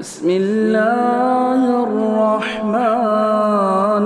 بسم اللہ الرحمن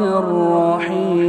الرحیم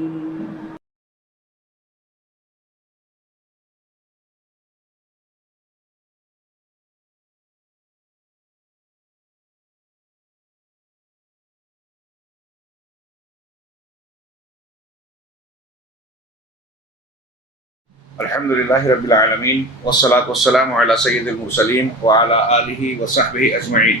الحمدللہ رب العالمین والصلاة والسلام علی سید المرسلین وعلی آلہ وصحبہ اجمعین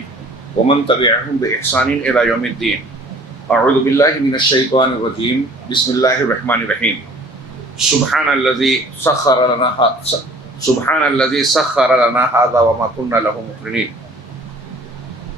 ومن تبعہم بإحسان الی یوم الدین. اعوذ باللہ من الشیطان الرجیم. بسم اللہ الرحمن الرحیم. سبحان الذی سخر لنا هذا وما كنا له مقرنین.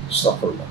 استغفر اللہ.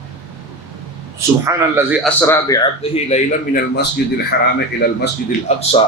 سبحان الذی اسری بعبدہ لیلا من المسجد الحرام الى المسجد الاقصى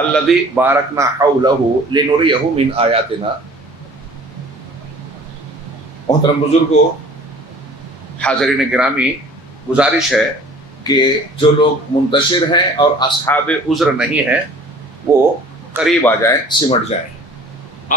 الذي بارکنا حولہ لنریہ من آیاتنا. محترم بزرگوں، حاضرین گرامی، گزارش ہے کہ جو لوگ منتشر ہیں اور اصحاب عذر نہیں ہیں وہ قریب آ جائیں، سمٹ جائیں.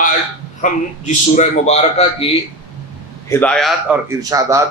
آج ہم جس سورہ مبارکہ کی ہدایات اور ارشادات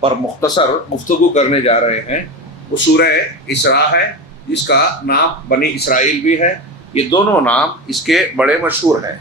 پر مختصر گفتگو کرنے جا رہے ہیں وہ سورہ اسراء ہے، جس کا نام بنی اسرائیل بھی ہے. یہ دونوں نام اس کے بڑے مشہور ہیں.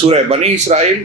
سورہ بنی اسرائیل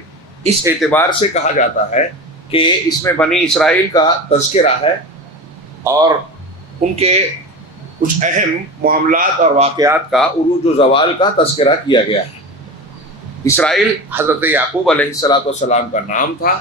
اس اعتبار سے کہا جاتا ہے کہ اس میں بنی اسرائیل کا تذکرہ ہے اور ان کے کچھ اہم معاملات اور واقعات کا عروج و زوال کا تذکرہ کیا گیا ہے. اسرائیل حضرت یعقوب علیہ السلام کا نام تھا،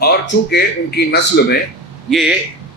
اور چونکہ ان کی نسل میں یہ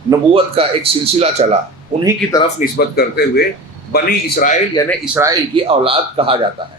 نبوت کا ایک سلسلہ چلا، انہی کی طرف نسبت کرتے ہوئے بنی اسرائیل یعنی اسرائیل کی اولاد کہا جاتا ہے.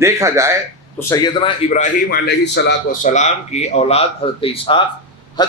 دیکھا جائے تو سیدنا ابراہیم علیہ السلام کی اولاد حضرت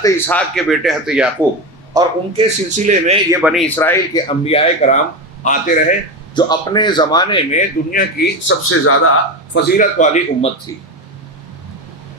اسحاق کے بیٹے حضرت یعقوب، اور ان کے سلسلے میں یہ بنی اسرائیل کے انبیاء کرام آتے رہے، جو اپنے زمانے میں دنیا کی سب سے زیادہ فضیلت والی امت تھی.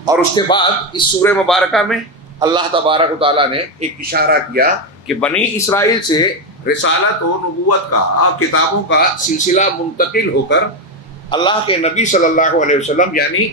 اور اس کے بعد اس سورہ مبارکہ میں اللہ تبارک و تعالیٰ نے ایک اشارہ کیا کہ بنی اسرائیل سے رسالت و نبوت کا کتابوں کا سلسلہ منتقل ہو کر اللہ کے نبی صلی اللہ علیہ وسلم یعنی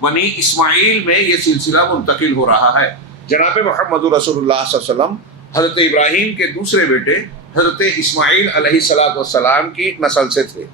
بنی اسماعیل میں یہ سلسلہ منتقل ہو رہا ہے. جناب محمد رسول اللہ صلی اللہ علیہ وسلم حضرت ابراہیم کے دوسرے بیٹے حضرت اسماعیل علیہ السلام کی نسل سے تھے.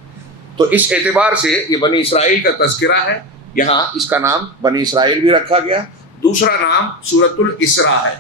تو اس اعتبار سے یہ بنی اسرائیل کا تذکرہ ہے. یہاں اس کا نام بنی اسرائیل بھی رکھا گیا. دوسرا نام سورۃ الاسراء ہے.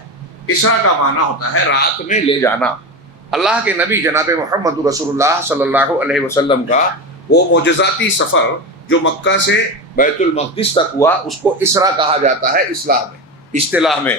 اسراء کا معنی ہوتا ہے رات میں لے جانا. اللہ کے نبی جناب محمد رسول اللہ صلی اللہ علیہ وسلم کا وہ معجزاتی سفر جو مکہ سے بیت المقدس تک ہوا اس کو اسراء کہا جاتا ہے اصطلاح میں.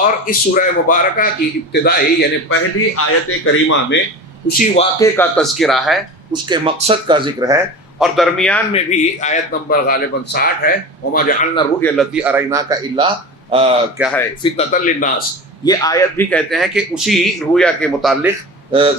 اور اس سورہ مبارکہ کی ابتدائی یعنی پہلی آیت کریمہ میں اسی واقعے کا تذکرہ ہے، اس کے مقصد کا ذکر ہے. اور درمیان میں بھی آیت نمبر غالباً 60 ہے، وما جعلنا الرؤيا التي اريناك الا فتنة للناس. یہ آیت بھی کہتے ہیں کہ اسی رویا کے متعلق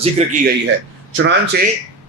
ذکر کی گئی ہے. چنانچہ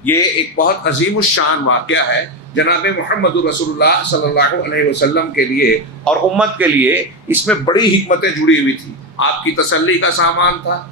یہ ایک بہت عظیم الشان واقعہ ہے. جناب محمد رسول اللہ صلی اللہ علیہ وسلم کے لیے اور امت کے لیے اس میں بڑی حکمتیں جڑی ہوئی تھی. آپ کی تسلی کا سامان تھا،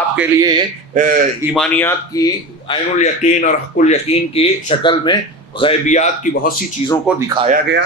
آپ کے لیے ایمانیات کی عین الیقین اور حق الیقین کی شکل میں غیبیات کی بہت سی چیزوں کو دکھایا گیا.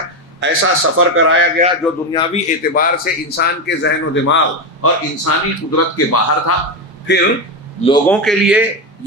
ایسا سفر کرایا گیا جو دنیاوی اعتبار سے انسان کے ذہن و دماغ اور انسانی قدرت کے باہر تھا. پھر لوگوں کے لیے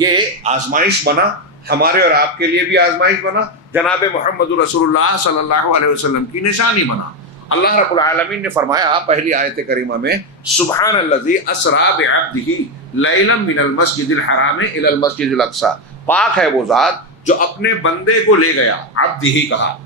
یہ آزمائش بنا، ہمارے اور آپ کے لیے بھی آزمائش بنا، جناب محمد رسول اللہ صلی اللہ علیہ وسلم کی نشانی بنا. اللہ رب العالمین نے فرمایا پہلی آیت کریمہ میں سبحان الذی اسری بعبدہ لیلا من المسجد الحرام الی المسجد الاقصی. پاک ہے وہ ذات جو اپنے بندے کو لے گیا. عبد ہی کہا،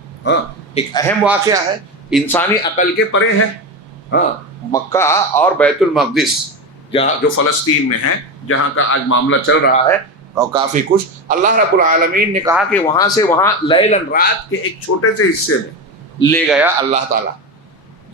ایک اہم واقعہ ہے، انسانی عقل کے پرے ہے. مکہ اور بیت المقدس جہاں جو فلسطین میں ہے، جہاں کا آج معاملہ چل رہا ہے اور کافی کچھ، اللہ رب العالمین نے کہا کہ وہاں سے وہاں لیلاً رات کے ایک چھوٹے سے حصے میں لے گیا اللہ تعالیٰ.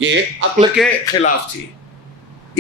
یہ عقل کے خلاف تھی،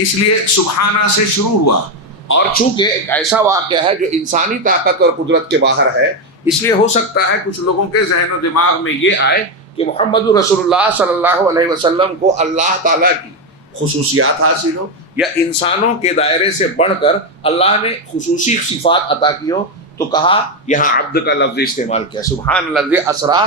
اس لیے سبحانہ سے شروع ہوا. اور چونکہ ایک ایسا واقعہ ہے جو انسانی طاقت اور قدرت کے باہر ہے، اس لیے ہو سکتا ہے کچھ لوگوں کے ذہن و دماغ میں یہ آئے کہ محمد رسول اللہ صلی اللہ علیہ وسلم کو اللہ تعالیٰ کی خصوصیات حاصل ہو یا انسانوں کے دائرے سے بڑھ کر اللہ نے خصوصی صفات عطا کی ہو، تو کہا یہاں عبد کا لفظ استعمال کیا. سبحان الذی اسری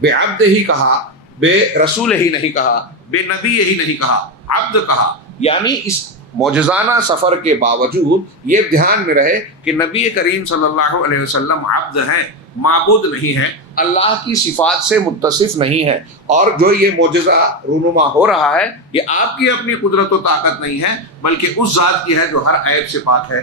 بعبدہ ہی کہا بے رسول ہی نہیں کہا, بے نبی ہی نہیں کہا, عبد کہا. یعنی اس معجزانہ سفر کے باوجود یہ دھیان میں رہے کہ نبی کریم صلی اللہ علیہ وسلم عبد ہیں, معبود نہیں ہیں, اللہ کی صفات سے متصف نہیں ہے, اور جو یہ معجزہ رونما ہو رہا ہے یہ آپ کی اپنی قدرت و طاقت نہیں ہے بلکہ اس ذات کی ہے جو ہر عیب سے پاک ہے.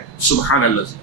سبحان اللہ,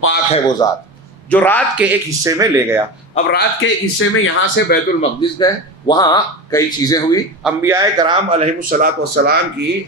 پاک ہے وہ ذات جو رات کے ایک حصے میں لے گیا. اب رات کے ایک حصے میں یہاں سے بیت المقدس گئے, وہاں کئی چیزیں ہوئی. انبیاء کرام علیہ الصلوۃ والسلام کی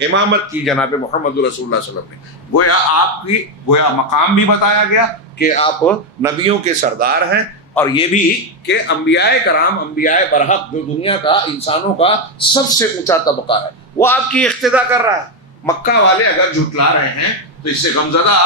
امامت کی جناب محمد رسول اللہ صلی اللہ علیہ وسلم نے. گویا آپ کی مقام بھی بتایا گیا کہ آپ نبیوں کے سردار ہیں, اور یہ بھی کہ انبیاء کرام, انبیاء برحق جو دنیا کا انسانوں کا سب سے اونچا طبقہ ہے, وہ آپ کی اقتدا کر رہا ہے. مکہ والے اگر جھٹلا رہے ہیں تو اس سے غمزدہ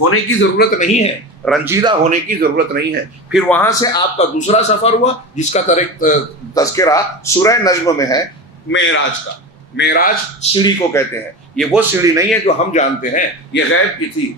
ہونے کی ضرورت نہیں ہے, رنجیدہ ہونے کی ضرورت نہیں ہے. پھر وہاں سے آپ کا دوسرا سفر ہوا جس کا تذکرہ سورہ نجم میں ہے, معراج کا. معراج سیڑھی کو کہتے ہیں. یہ وہ سیڑھی نہیں ہے جو ہم جانتے ہیں, یہ غیب کی تھی.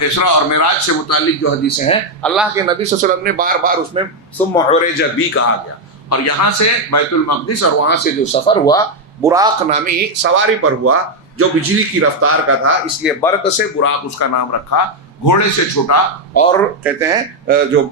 اسراء اور معراج سے متعلق جو حدیثیں ہیں, اللہ کے نبی صلی اللہ علیہ وسلم نے بار بار اس میں ثم عرج بھی کہا گیا. اور یہاں سے بیت المقدس اور وہاں سے جو سفر ہوا براق نامی سواری پر ہوا جو بجلی کی رفتار کا تھا, اس لیے برق سے براق اس کا نام رکھا. گھوڑے سے چھوٹا اور کہتے ہیں جو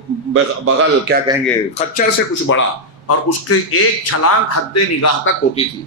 بغل کیا کہیں گے خچر سے کچھ بڑا, اور اس کے ایک چھلانگ حد نگاہ تک ہوتی تھی.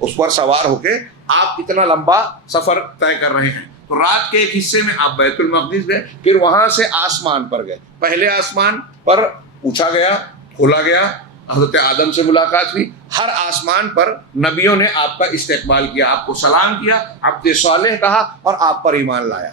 اس پر سوار ہو کے آپ اتنا لمبا سفر طے کر رہے ہیں. تو رات کے ایک حصے میں آپ بیت المقدس گئے, پھر وہاں سے آسمان پر گئے. پہلے آسمان پر پوچھا گیا, کھولا گیا, حضرت آدم سے ملاقات ہوئی. ہر آسمان پر نبیوں نے آپ کا استقبال کیا, آپ کو سلام کیا, عبد صالح کہا اور آپ پر ایمان لایا.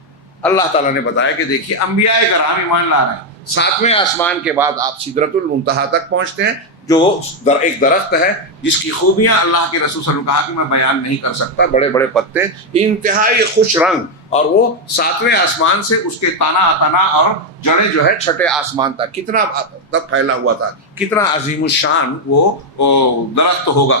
اللہ تعالیٰ نے بتایا کہ دیکھیے انبیاء کرام ایمان لا رہے ہیں. 7ویں آسمان کے بعد آپ سدرۃ المنتہا تک پہنچتے ہیں جو ایک درخت ہے جس کی خوبیاں اللہ کے رسول صلی اللہ علیہ وسلم نے کہا کہ میں بیان نہیں کر سکتا. بڑے بڑے پتے, انتہائی خوش رنگ, اور وہ 7ویں آسمان سے اس کے تنا اور جڑیں جو ہے 6ٹھے آسمان تک کتنا تک پھیلا ہوا تھا, کتنا عظیم الشان وہ درخت ہوگا.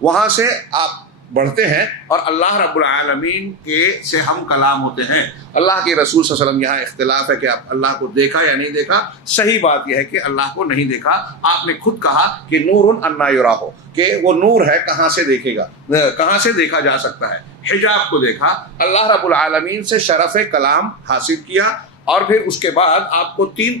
وہاں سے آپ بڑھتے ہیں اور اللہ رب العالمین کے سے ہم کلام ہوتے ہیں. اللہ کے رسول صلی اللہ علیہ وسلم, یہاں اختلاف ہے کہ آپ اللہ کو دیکھا یا نہیں دیکھا. صحیح بات یہ ہے کہ اللہ کو نہیں دیکھا. آپ نے خود کہا کہ نور انا یراہ, کہ وہ نور ہے, کہاں سے دیکھے گا, کہاں سے دیکھا جا سکتا ہے. حجاب کو دیکھا. اللہ رب العالمین سے شرف کلام حاصل کیا, اور پھر اس کے بعد آپ کو 3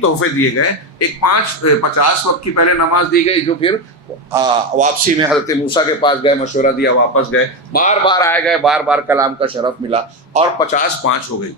تحفے دیے گئے. ایک 50 وقت کی پہلے نماز دی گئی, جو پھر واپسی میں حضرت موسیٰ کے پاس گئے, مشورہ دیا, واپس گئے, بار بار آئے گئے, بار بار کلام کا شرف ملا, اور 50 5 ہو گئی.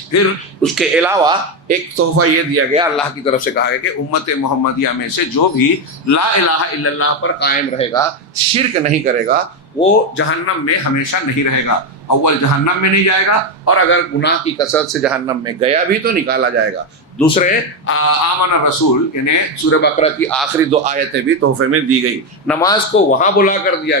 پھر اس کے علاوہ ایک تحفہ یہ دیا گیا, اللہ کی طرف سے کہا گیا کہ امت محمدیہ میں سے جو بھی لا الہ الا اللہ پر قائم رہے گا, شرک نہیں کرے گا, وہ جہنم میں ہمیشہ نہیں رہے گا. اول جہنم میں نہیں جائے گا, اور اگر گناہ کی کثرت سے جہنم میں گیا بھی تو نکالا جائے گا. دوسرے آمن الرسول, یعنی سورہ بقرہ کی آخری 2 آیتیں بھی تحفے میں دی گئی. نماز کو وہاں بلا کر دیا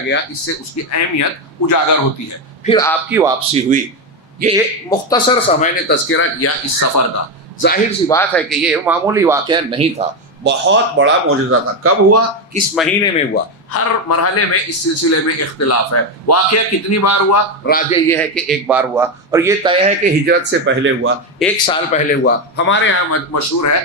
گیا, اس سے اس کی اہمیت اجاگر ہوتی ہے. پھر آپ کی واپسی ہوئی. یہ ایک مختصر سا میں نے تذکرہ کیا اس سفر کا. ظاہر سی بات ہے کہ یہ معمولی واقعہ نہیں تھا, بہت بڑا معجزہ تھا. کب ہوا, کس مہینے میں ہوا, ہر مرحلے میں اس سلسلے میں اختلاف ہے. واقعہ کتنی بار ہوا, راجع یہ ہے کہ ایک بار ہوا, اور یہ طے ہے کہ ہجرت سے پہلے ہوا, 1 سال پہلے ہوا. ہمارے یہاں مشہور ہے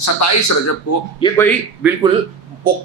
27 رجب کو. یہ کوئی بالکل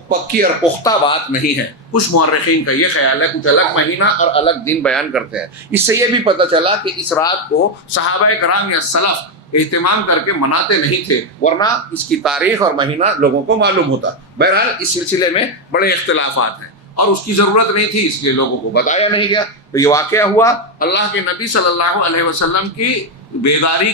پکی اور پختہ بات نہیں ہے. کچھ مورخین کا یہ خیال ہے, کچھ الگ مہینہ اور الگ دن بیان کرتے ہیں. اس سے یہ بھی پتہ چلا کہ اس رات کو صحابہ کرام یا سلف اہتمام کر کے مناتے نہیں تھے, ورنہ اس کی تاریخ اور مہینہ لوگوں کو معلوم ہوتا. بہرحال اس سلسلے میں بڑے اختلافات ہیں, اور اس کی ضرورت نہیں تھی, اس لیے لوگوں کو بتایا نہیں گیا. تو یہ واقعہ ہوا اللہ کے نبی صلی اللہ علیہ وسلم کی بیداری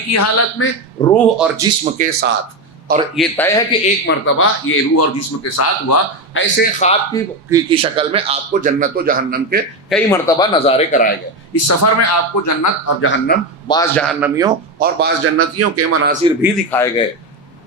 کی حالت میں, روح اور جسم کے ساتھ. اور یہ طے ہے کہ ایک مرتبہ یہ روح اور جسم کے ساتھ ہوا. ایسے خواب کی شکل میں آپ کو جنت و جہنم کے کئی مرتبہ نظارے کرائے گئے. اس سفر میں آپ کو جنت اور جہنم, بعض جہنمیوں اور بعض جنتیوں کے مناظر بھی دکھائے گئے.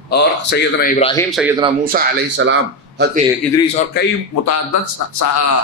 اور سیدنا ابراہیم, سیدنا موسیٰ علیہ السلام, حضرت ادریس اور کئی متعدد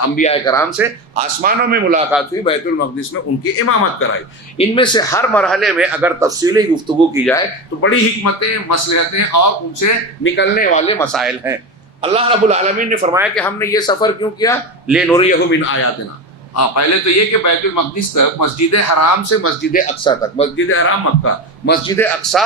انبیاء کرام سے آسمانوں میں ملاقات ہوئی. بیت المقدس میں ان کی امامت کرائی. ان میں سے ہر مرحلے میں اگر تفصیلی گفتگو کی جائے تو بڑی حکمتیں, مصلحتیں اور ان سے نکلنے والے مسائل ہیں. اللہ رب العالمین نے فرمایا کہ ہم نے یہ سفر کیوں کیا, لِنُرِيَهُ مِنْ آیَاتِنَا. پہلے تو یہ کہ بیت المقدس تک, مسجد حرام سے مسجد اقصیٰ تک. مسجد حرام مکہ, مسجد اقصیٰ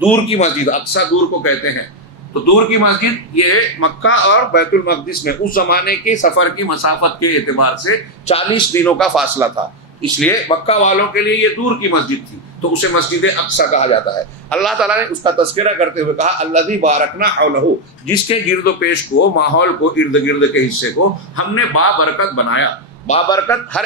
دور کی مسجد, اقصیٰ دور کو کہتے ہیں. تو دور کی مسجد یہ مکہ اور بیت المقدس میں اس زمانے کے سفر کی مسافت کے اعتبار سے 40 دنوں کا فاصلہ تھا، اس لیے مکہ والوں کے لیے یہ دور کی مسجد تھی، تو اسے مسجد اقصی کہا جاتا ہے۔ اللہ تعالیٰ نے اس کا تذکرہ کرتے ہوئے کہا الذی بارکنا حولہ، جس کے گرد و پیش کو، ماحول کو، ارد گرد کے حصے کو ہم نے بابرکت بنایا۔ بابرکت ہر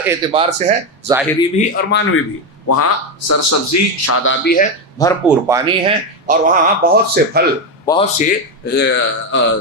اعتبار سے ہے، ظاہری بھی اور معنوی بھی۔ وہاں سرسبزی شادابی ہے، بھرپور پانی ہے، اور وہاں بہت سے پھل، بہت سی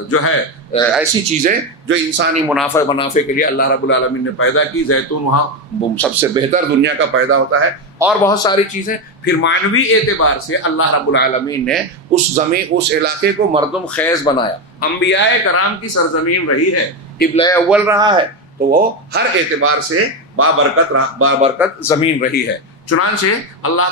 جو ہے ایسی چیزیں جو انسانی منافع کے لیے اللہ رب العالمین نے پیدا کی۔ زیتون وہاں سب سے بہتر دنیا کا پیدا ہوتا ہے، اور بہت ساری چیزیں۔ پھر معنوی اعتبار سے اللہ رب العالمین نے اس زمین، اس علاقے کو مردم خیز بنایا۔ انبیاء کرام کی سرزمین رہی ہے، قبلہ اول رہا ہے، تو وہ ہر اعتبار سے بابرکت زمین رہی ہے۔ چنانچہ اللہ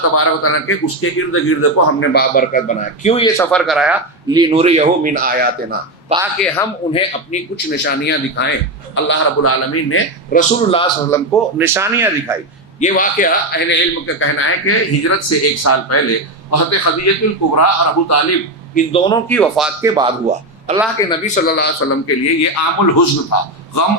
تبارک و تعالیٰ کے اس کے ارد گرد کو ہم نے بابرکت بنایا۔ کیوں یہ سفر کرایا؟ لِنُرِيَهُ مِنْ آیاتنا، تاکہ ہم انہیں اپنی کچھ نشانیاں دکھائیں۔ اللہ رب العالمین نے رسول اللہ صلی اللہ علیہ وسلم کو نشانیاں دکھائی۔ یہ واقعہ اہل علم کا کہنا ہے کہ ہجرت سے 1 سال پہلے حضرت خدیجہ الکبریٰ اور ابو طالب ان دونوں کی وفات کے بعد ہوا۔ اللہ کے نبی صلی اللہ علیہ وسلم کے لیے یہ عام الحزن تھا، غم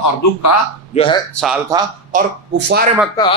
اور دکھ کا جو ہے سال تھا، اور کفار مکہ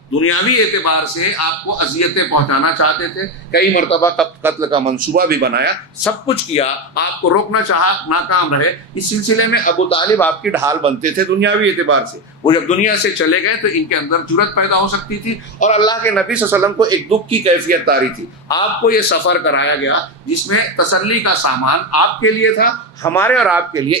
دنیاوی اعتبار سے آپ کو اذیتیں پہنچانا چاہتے تھے، کئی مرتبہ قتل کا منصوبہ بھی بنایا، سب کچھ کیا، آپ کو روکنا چاہا، ناکام رہے۔ اس سلسلے میں ابو طالب آپ کی ڈھال بنتے تھے دنیاوی اعتبار سے۔ وہ جب دنیا سے چلے گئے تو ان کے اندر جرأت پیدا ہو سکتی تھی، اور اللہ کے نبی صلی اللہ علیہ وسلم کو ایک دکھ کی کیفیت طاری تھی۔ آپ کو یہ سفر کرایا گیا جس میں تسلی کا سامان آپ کے لیے تھا، ہمارے اور آپ کے لیے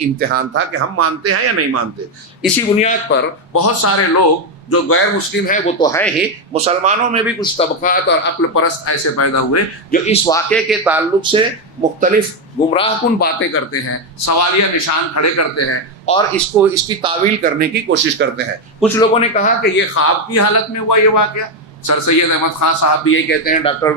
امتحان تھا کہ ہم مانتے ہیں یا نہیں مانتے۔ اسی بنیاد پر بہت سارے لوگ جو غیر مسلم ہیں وہ تو ہیں ہی، مسلمانوں میں بھی کچھ طبقات اور عقل پرست ایسے پیدا ہوئے جو اس واقعے کے تعلق سے مختلف گمراہ کن باتیں کرتے ہیں، سوالیہ نشان کھڑے کرتے ہیں، اور اس کی تعویل کرنے کی کوشش کرتے ہیں۔ کچھ لوگوں نے کہا کہ یہ خواب کی حالت میں ہوا یہ واقعہ۔ سر سید احمد خان صاحب بھی یہی کہتے ہیں۔ ڈاکٹر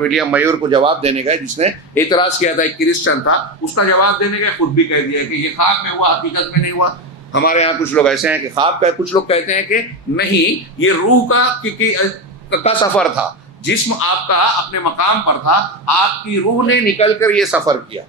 ولیم میور کو جواب دینے گئے، جس نے اعتراض کیا تھا، ایک کرسچن تھا، اس کا جواب دینے گئے، خود بھی کہہ دیا کہ یہ خواب میں ہوا، حقیقت میں نہیں ہوا۔ ہمارے ہاں کچھ لوگ ایسے ہیں کہ خواب کا، کچھ لوگ کہتے ہیں کہ نہیں، یہ روح کا سفر تھا، جسم آپ کا اپنے مقام پر تھا، آپ کی روح نے نکل کر یہ سفر کیا۔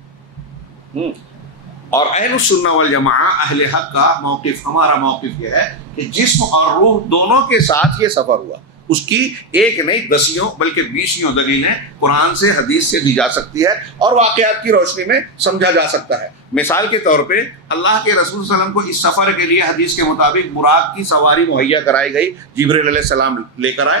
اور اہل السنہ والجماعہ، اہل حق کا موقف، ہمارا موقف یہ ہے کہ جسم اور روح دونوں کے ساتھ یہ سفر ہوا۔ اس کی ایک نہیں 10 بلکہ 20 دلیلیں قرآن سے، حدیث سے دی جا سکتی ہے، اور واقعات کی روشنی میں سمجھا جا سکتا ہے۔ مثال کے طور پہ اللہ کے رسول صلی اللہ علیہ وسلم کو اس سفر کے لیے حدیث کے مطابق براق کی سواری مہیا کرائی گئی، جبرائیل علیہ السلام لے کر آئے۔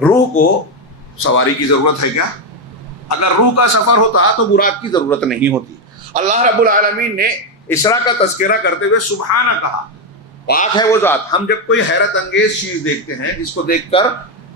روح کو سواری کی ضرورت ہے کیا؟ اگر روح کا سفر ہوتا تو براق کی ضرورت نہیں ہوتی۔ اللہ رب العالمین نے اسراء کا تذکرہ کرتے ہوئے سبحانہ کہا، پاک ہے وہ ذات۔ ہم جب کوئی حیرت انگیز چیز دیکھتے ہیں جس کو دیکھ کر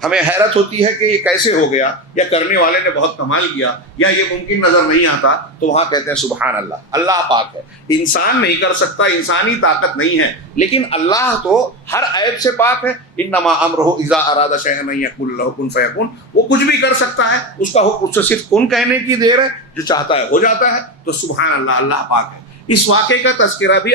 ہمیں حیرت ہوتی ہے کہ یہ کیسے ہو گیا، یا کرنے والے نے بہت کمال کیا، یا یہ ممکن نظر نہیں آتا، تو وہاں کہتے ہیں سبحان اللہ، اللہ پاک ہے۔ انسان نہیں کر سکتا، انسانی طاقت نہیں ہے، لیکن اللہ تو ہر عیب سے پاک ہے۔ انما امرہ اذا اراد شیئا ان یقول له کن فیکون، وہ کچھ بھی کر سکتا ہے، اس کا حکم سے صرف کن کہنے کی دیر ہے، جو چاہتا ہے ہو جاتا ہے۔ تو سبحان اللہ، اللہ پاک ہے۔ اس واقعے کا تذکرہ بھی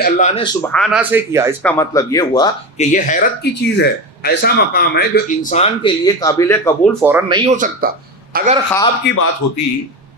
اللہ نے سبحانہ سے کیا۔ اس کا مطلب یہ ہوا کہ یہ حیرت کی چیز ہے، ایسا مقام ہے جو انسان کے لیے قابل قبول فوراً نہیں ہو سکتا۔ اگر خواب کی بات ہوتی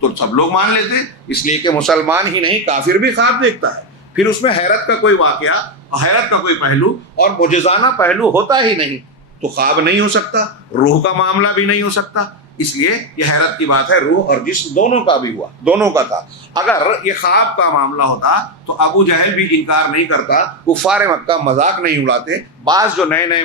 تو سب لوگ مان لیتے، اس لیے کہ مسلمان ہی نہیں کافر بھی خواب دیکھتا ہے، پھر اس میں حیرت کا کوئی واقعہ، حیرت کا کوئی پہلو اور معجزانہ پہلو ہوتا ہی نہیں، تو خواب نہیں ہو سکتا، روح کا معاملہ بھی نہیں ہو سکتا۔ اس لیے یہ حیرت کی بات ہے، روح اور جسم دونوں کا بھی ہوا، دونوں کا تھا۔ اگر یہ خواب کا معاملہ ہوتا تو ابو جہل بھی انکار نہیں کرتا، کفار مکہ مذاق نہیں اڑاتے، بعض جو نئے نئے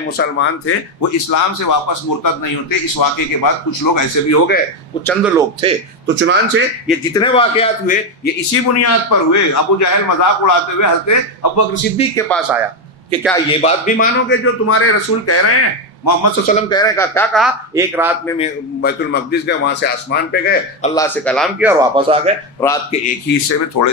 مسلمان تھے وہ اسلام سے واپس مرتد نہیں ہوتے۔ اس واقعے کے بعد کچھ لوگ ایسے بھی ہو گئے، وہ چند لوگ تھے۔ تو چنانچہ یہ جتنے واقعات ہوئے یہ اسی بنیاد پر ہوئے۔ ابو جہل مذاق اڑاتے ہوئے حضرت ابوبکر صدیق کے پاس آیا کہ کیا یہ بات بھی مانو گے جو تمہارے رسول کہہ رہے ہیں، محمد صلی اللہ علیہ وسلم کہہ رہے ہیں؟ کیا کہا؟ ایک رات میں بیت المقدس گئے، وہاں سے آسمان پہ گئے، اللہ سے کلام کیا اور واپس آ گئے، رات کے ایک ہی حصے میں، تھوڑے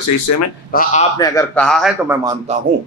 سے حصے میں۔ کہا آپ نے اگر کہا ہے تو میں مانتا ہوں۔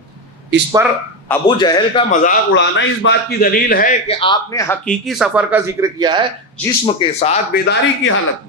اس پر ابو جہل کا مذاق اڑانا اس بات کی دلیل ہے کہ آپ نے حقیقی سفر کا ذکر کیا ہے، جسم کے ساتھ بیداری کی حالت میں۔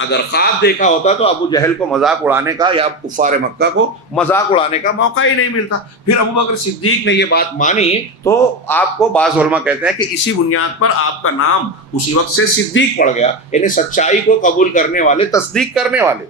اگر خواب دیکھا ہوتا تو ابو جہل کو مذاق اڑانے کا یا کفار مکہ کو مذاق اڑانے کا موقع ہی نہیں ملتا۔ پھر ابوبکر صدیق نے یہ بات مانی تو آپ کو بعض علماء کہتے ہیں کہ اسی بنیاد پر آپ کا نام اسی وقت سے صدیق پڑ گیا، یعنی سچائی کو قبول کرنے والے، تصدیق کرنے والے۔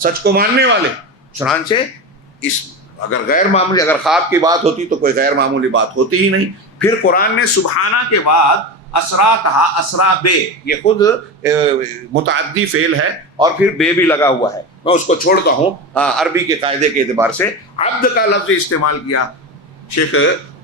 سچ کو ماننے والے. چنانچہ اس اگر غیر معمولی اگر خواب کی بات ہوتی تو کوئی غیر معمولی بات ہوتی ہی نہیں. پھر قرآن نے سبحانہ کے بعد اسرا کہا, اسرا بے, یہ خود متعدی فعل ہے اور پھر بے بھی لگا ہوا ہے. میں اس کو چھوڑتا ہوں عربی کے قاعدے کے اعتبار سے. عبد کا لفظ استعمال کیا شیخ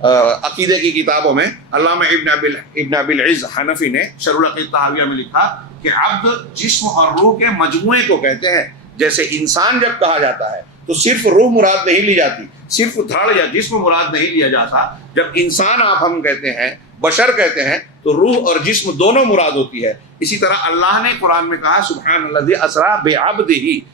عقیدے کی کتابوں میں. علامہ ابن ابی العز حنفی نے شرح العقیدہ طحاویہ میں لکھا کہ عبد جسم اور روح کے مجموعے کو کہتے ہیں. جیسے انسان جب کہا جاتا ہے تو صرف روح مراد نہیں لی جاتی, صرف دھڑ یا جسم مراد نہیں لیا جاتا. جب انسان آپ ہم کہتے ہیں, بشر کہتے ہیں, تو روح اور جسم دونوں مراد ہوتی ہے. اسی طرح اللہ نے قرآن میں کہا سبحان الذی اسری بعبدہ,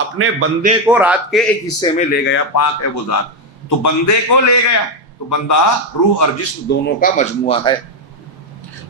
اپنے بندے کو رات کے ایک حصے میں لے گیا, پاک ہے وہ ذات. تو بندے کو لے گیا, تو بندہ روح اور جسم دونوں کا مجموعہ ہے.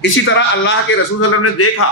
اسی طرح اللہ کے رسول صلی اللہ علیہ وسلم نے دیکھا,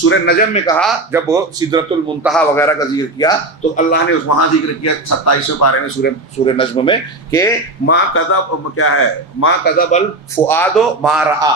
سورہ نجم میں کہا جب سدرۃ المنتہا وغیرہ کا ذکر کیا تو اللہ نے وہاں ذکر کیا 27ویں پارے میں سورہ نجم میں کہ ما کذب, کیا ہے, ما کذب الفؤاد ما رأى,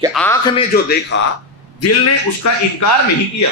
کہ آنکھ نے جو دیکھا دل نے اس کا انکار نہیں کیا.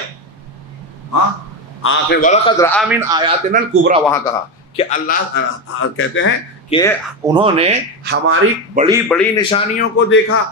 آنکھ نے وَلَقَدْ رَأَىٰ مِنْ آیَاتِنَا الْكُبْرَىٰ, وہاں کہا کہ اللہ کہتے ہیں کہ انہوں نے ہماری بڑی بڑی نشانیوں کو دیکھا.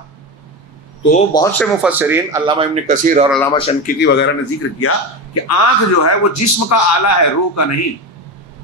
تو بہت سے مفسرین علامہ ابن کثیر اور علامہ شنقیطی وغیرہ نے ذکر کیا کہ آنکھ جو ہے وہ جسم کا آلہ ہے, روح کا نہیں.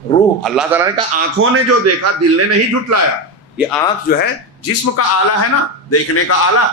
روح اللہ تعالیٰ نے کہا آنکھوں نے جو دیکھا دل نے نہیں جھٹلایا. یہ آنکھ جو ہے جسم کا آلہ ہے نا, دیکھنے کا آلہ,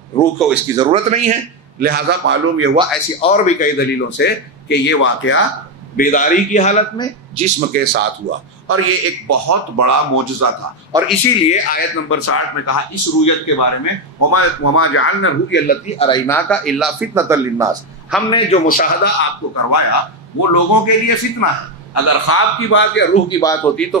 روح کو اس کی ضرورت نہیں ہے. لہٰذا معلوم یہ ہوا ایسی اور بھی کئی دلیلوں سے کہ یہ واقعہ بیداری کی حالت میں جسم کے ساتھ ہوا, اور یہ ایک بہت بڑا معجزہ تھا. اور اسی لیے آیت نمبر 60 میں کہا اس رؤیت کے بارے میں وما جعلنا الرؤیا التي اریناک الا فتنة للناس, ہم نے جو مشاہدہ آپ کو کروایا وہ لوگوں کے لیے فتنہ ہے. اگر خواب کی بات یا روح کی بات ہوتی تو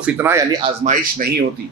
فتنہ یعنی آزمائش نہیں ہوتی.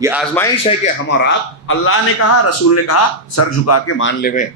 یہ آزمائش ہے کہ ہم اور آپ, اللہ نے کہا, رسول نے کہا, سر جھکا کے مان لے ہوئے.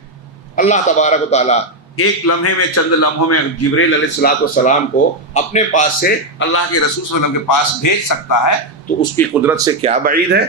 اللہ تبارک و تعالیٰ ایک لمحے میں, چند لمحوں میں جبریل علیہ الصلوۃ والسلام کو اپنے پاس سے اللہ کے رسول صلی اللہ علیہ وسلم کے پاس بھیج سکتا ہے, تو اس کی قدرت سے کیا بعید ہے.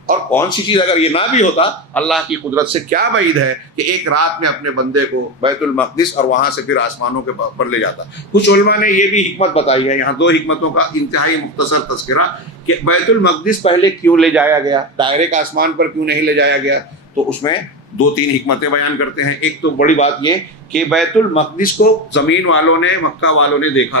اور کون سی چیز اگر یہ نہ بھی ہوتا, اللہ کی قدرت سے کیا بعید ہے کہ ایک رات میں اپنے بندے کو بیت المقدس اور وہاں سے پھر آسمانوں کے پر لے جاتا. کچھ علماء نے یہ بھی حکمت بتائی ہے, یہاں 2 حکمتوں کا انتہائی مختصر تذکرہ, کہ بیت المقدس پہلے کیوں لے جایا گیا, ڈائریکٹ آسمان پر کیوں نہیں لے جایا گیا. تو اس میں 2-3 حکمتیں بیان کرتے ہیں. ایک تو بڑی بات یہ کہ بیت المقدس کو زمین والوں نے, مکہ والوں نے دیکھا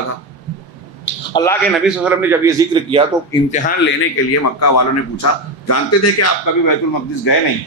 تھا. اللہ کے نبی صلی اللہ علیہ وسلم نے جب یہ ذکر کیا تو امتحان لینے کے لیے مکہ والوں نے پوچھا, جانتے تھے کہ آپ کبھی بیت المقدس گئے نہیں,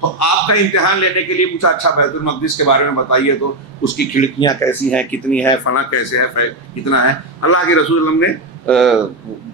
تو آپ کا امتحان لینے کے لیے پوچھا اچھا بیت المقدس کے بارے میں بتائیے, تو اس کی کھڑکیاں کیسی ہیں, کتنی ہے, فلاں کیسے ہے, کتنا ہے. اللہ کے رسول صلی اللہ علیہ وسلم نے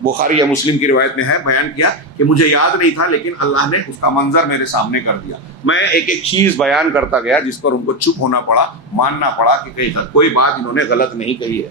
بخاری یا مسلم کی روایت میں ہے بیان کیا کہ مجھے یاد نہیں تھا, لیکن اللہ نے اس کا منظر میرے سامنے کر دیا. میں ایک ایک چیز بیان کرتا گیا جس پر ان کو چپ ہونا پڑا, ماننا پڑا کہ کہیں کوئی بات انہوں نے غلط نہیں کہی ہے.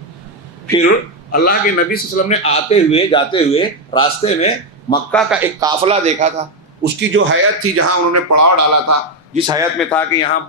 پھر اللہ کے نبی صلی اللہ علیہ وسلم نے آتے ہوئے جاتے ہوئے راستے میں مکہ کا ایک قافلہ دیکھا تھا. اس کی جو حیت تھی, جہاں انہوں نے پڑاؤ ڈالا تھا, جس حیت میں تھا کہ یہاں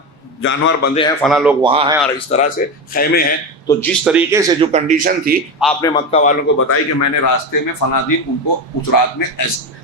جانور بندے ہیں, فلاں لوگ وہاں ہیں, اور اس طرح سے خیمے ہیں, تو جس طریقے سے جو کنڈیشن تھی آپ نے مکہ والوں کو بتائی کہ میں نے راستے میں فلاں دن ان کو اس رات میں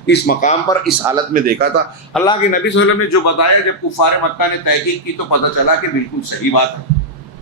اس مقام پر اس حالت میں دیکھا تھا. اللہ کے نبی صلی اللہ علیہ وسلم نے جو بتایا, جب کفار مکہ نے تحقیق کی تو پتہ چلا کہ بالکل صحیح بات ہے,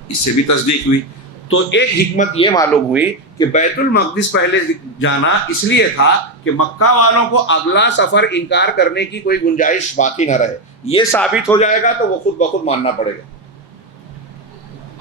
اس سے بھی تصدیق ہوئی. تو ایک حکمت یہ معلوم ہوئی کہ بیت المقدس پہلے جانا اس لیے تھا کہ مکہ والوں کو اگلا سفر انکار کرنے کی کوئی گنجائش باقی نہ رہے. یہ ثابت ہو جائے گا تو وہ خود بخود ماننا پڑے گا.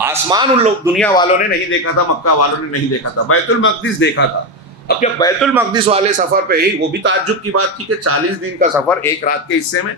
آسمان ان لوگ دنیا والوں نے نہیں دیکھا تھا, مکہ والوں نے نہیں دیکھا تھا, بیت المقدس دیکھا تھا. اب جب بیت المقدس والے سفر پہ ہی, وہ بھی تعجب کی بات تھی کہ 40 دن کا سفر ایک رات کے حصے میں,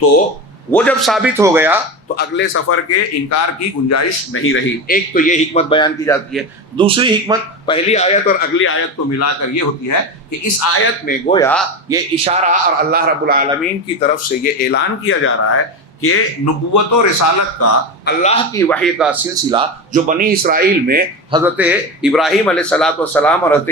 تو وہ جب ثابت ہو گیا تو اگلے سفر کے انکار کی گنجائش نہیں رہی. ایک تو یہ حکمت بیان کی جاتی ہے. دوسری حکمت پہلی آیت اور اگلی آیت کو ملا کر یہ ہوتی ہے کہ اس آیت میں گویا یہ اشارہ اور اللہ رب العالمین کی طرف سے یہ اعلان کیا جا رہا ہے کہ نبوت و رسالت کا, اللہ کی وحی کا سلسلہ جو بنی اسرائیل میں حضرت ابراہیم علیہ الصلوۃ والسلام اور حضرت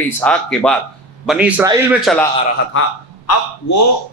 اسحاق کے بعد بنی اسرائیل میں چلا آ رہا تھا, اب وہ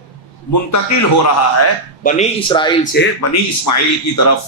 منتقل ہو رہا ہے بنی اسرائیل سے بنی اسماعیل کی طرف.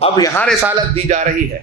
اب یہاں رسالت دی جا رہی ہے.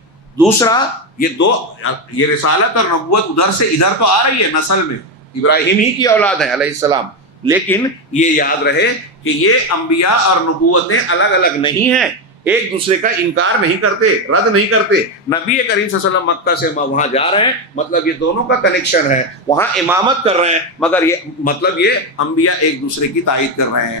دوسرا یہ رسالت اور نبوت ادھر سے ادھر تو آ رہی ہے نسل میں, ابراہیم ہی کی اولاد ہے علیہ السلام, لیکن یہ یاد رہے کہ یہ انبیاء اور نبوتیں الگ الگ نہیں ہیں. ایک دوسرے کا انکار نہیں کرتے، رد نہیں کرتے۔ نبی کریم صلی اللہ علیہ وسلم مکہ سے وہاں جا رہے ہیں، مطلب یہ دونوں کا کنیکشن ہے، وہاں امامت کر رہے ہیں، مگر یہ مطلب یہ انبیاء ایک دوسرے کی تائید کر رہے ہیں۔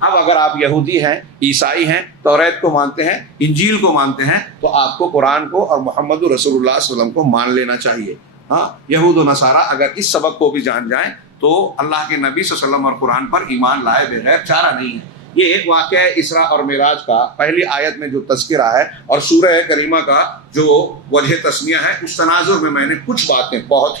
اب اگر آپ یہودی ہیں، عیسائی ہیں، توریت کو مانتے ہیں، انجیل کو مانتے ہیں، تو آپ کو قرآن کو اور محمد رسول اللہ صلی اللہ علیہ وسلم کو مان لینا چاہیے۔ ہاں، یہود و نصارہ اگر اس سبق کو بھی جان جائیں تو اللہ کے نبی صلی اللہ علیہ وسلم اور قرآن پر ایمان لائے بغیر چارہ نہیں ہے۔ یہ ایک واقعہ ہے اسراء اور معراج کا، پہلی آیت میں جو تذکرہ ہے اور سورہ کریمہ کا جو وجہ تسمیہ ہے، اس تناظر میں میں نے کچھ باتیں بہت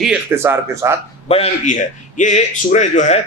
ہی اختصار کے ساتھ بیان کی ہے۔ یہ سورہ جو ہے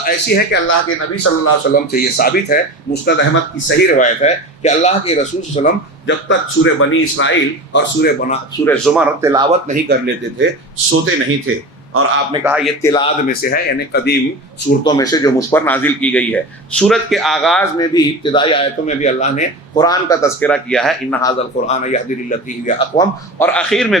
ایسی ہے کہ اللہ کے نبی صلی اللہ علیہ وسلم سے یہ ثابت ہے، مسند احمد کی صحیح روایت ہے کہ اللہ کے رسول صلی اللہ علیہ وسلم جب تک سورہ بنی اسرائیل اور سورہ زمر تلاوت نہیں کر لیتے تھے، سوتے نہیں تھے۔ اور آپ نے کہا یہ تلاد میں سے ہے، یعنی قدیم صورتوں میں سے جو مجھ پر نازل کی گئی ہے۔ سورت کے آغاز میں بھی، ابتدائی آیتوں میں بھی اللہ نے قرآن کا تذکرہ کیا ہے، ان ھذا القرآن یہدی للتی ہی اقوم، اور آخر میں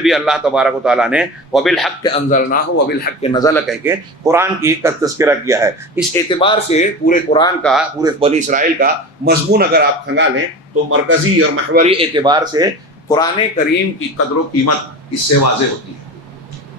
بھی اللہ تبارک و تعالیٰ نے وبالحق انزلناہ وبالحق نزل کہہ کے قرآن کی کا تذکرہ کیا ہے۔ اس اعتبار سے پورے قرآن کا، پورے بنی اسرائیل کا مضمون اگر آپ کھنگا لیں تو مرکزی اور محوری اعتبار سے قرآن کریم کی قدر و قیمت اس سے واضح ہوتی ہے۔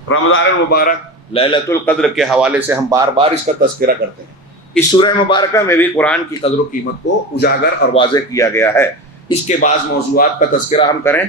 رمضان المبارک لیلۃ القدر کے حوالے سے ہم بار بار اس کا تذکرہ کرتے ہیں۔ اس سورہ مبارکہ میں بھی قرآن کی قدر و قیمت کو اجاگر اور واضح کیا گیا ہے۔ اس کے بعض موضوعات کا تذکرہ ہم کریں۔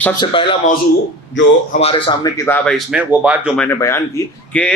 سب سے پہلا موضوع جو ہمارے سامنے کتاب ہے، اس میں وہ بات جو میں نے بیان کی کہ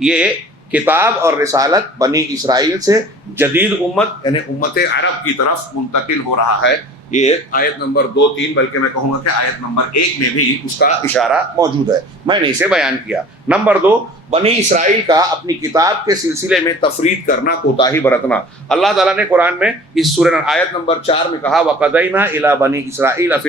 یہ کتاب اور رسالت بنی اسرائیل سے جدید امت یعنی امت عرب کی طرف منتقل ہو رہا ہے۔ یہ آیت نمبر 2، 3 بلکہ میں کہوں گا کہ آیت نمبر 1 میں بھی اس کا اشارہ موجود ہے، میں نے اسے بیان کیا۔ نمبر 2، بنی اسرائیل کا اپنی کتاب کے سلسلے میں تفرید کرنا، کوتاہی برتنا۔ اللہ تعالیٰ نے قرآن میں اس سورہ آیت نمبر 4 میں کہا وَقَضَيْنَا إِلَىٰ بَنِي إِسْرَائِيلَ فِي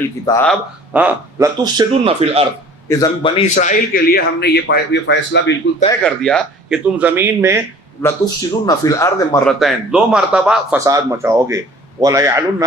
الْكِتَابِ لَتُفْسِدُنَّ فِي الْأَرْضِ، کہ بنی اسرائیل کے لیے ہم نے یہ فیصلہ بالکل طے کر دیا کہ تم زمین میں لَتُفْسِدُنَّ فِي الْأَرْضِ مَرَّتَيْن، 2 مرتبہ فساد مچاؤ گے، وَلَيَعْلُنَّ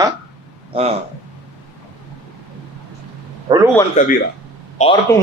علوا کبیرہ، اور تم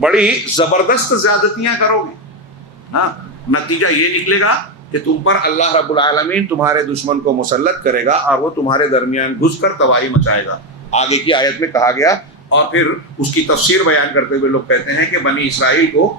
بڑی زبردست زیادتیاں کرو گے۔ ہاں، نتیجہ یہ نکلے گا کہ تم پر اللہ رب العالمین تمہارے دشمن کو مسلط کرے گا اور وہ تمہارے درمیان گھس کر تباہی مچائے گا۔ آگے کی آیت میں کہا گیا، اور پھر اس کی تفسیر بیان کرتے ہوئے لوگ کہتے ہیں کہ بنی اسرائیل کو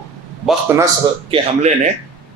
بخت نصر کے حملے نے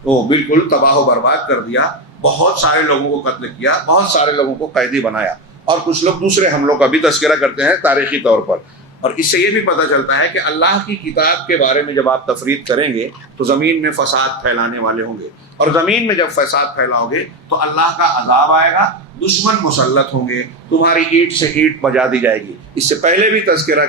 وہ بالکل تباہ و برباد کر دیا، بہت سارے لوگوں کو قتل کیا، بہت سارے لوگوں کو قیدی بنایا، اور کچھ لوگ دوسرے حملوں کا بھی تذکرہ کرتے ہیں تاریخی طور پر۔ اور اس سے یہ بھی پتہ چلتا ہے کہ اللہ کی کتاب کے بارے میں جب آپ تفرید کریں گے تو زمین میں فساد پھیلانے والے ہوں گے، اور زمین میں جب فساد پھیلاؤ گے تو اللہ کا عذاب آئے گا، دشمن مسلط ہوں گے، تمہاری اینٹ سے اینٹ بجا دی جائے گی۔ اس سے پہلے بھی تذکرہ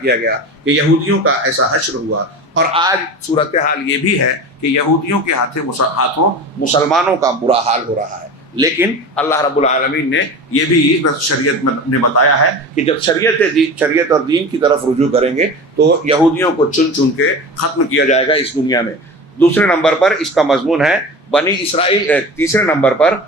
کیا گیا کہ یہودیوں کا ایسا حشر ہوا، اور آج صورتحال یہ بھی ہے کہ یہودیوں کے ہاتھوں مسلمانوں کا برا حال ہو رہا ہے۔ لیکن اللہ رب العالمین نے یہ بھی شریعت نے بتایا ہے کہ جب شریعت اور دین کی طرف رجوع کریں گے تو یہودیوں کو چن چن کے ختم کیا جائے گا اس دنیا میں۔ دوسرے نمبر پر اس کا مضمون ہے بنی اسرائیل۔ تیسرے نمبر پر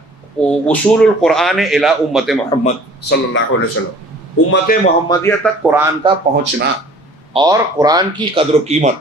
وصول القرآن الی امت محمد صلی اللہ علیہ وسلم، امت محمدیہ تک قرآن کا پہنچنا اور قرآن کی قدر و قیمت۔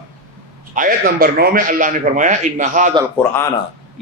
آیت نمبر 9 میں اللہ نے فرمایا ان ھذا القرآن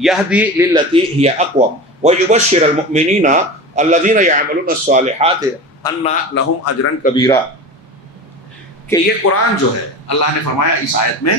یہدی للتی ہی اقوم وَيُبَشِّرَ الْمُؤْمِنِينَ الَّذِينَ يَعْمَلُونَ الصَّالِحَاتِ أَنَّ لَهُمْ أَجْرًا كَبِيرًا، کہ یہ قرآن جو ہے، اللہ نے فرمایا اس آیت میں،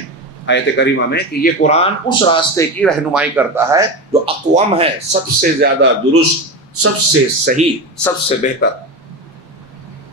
آیت کریمہ میں، کہ یہ قرآن اس راستے کی رہنمائی کرتا ہے جو اقوم ہے، سب سے زیادہ درست، سب سے صحیح، سب سے بہتر۔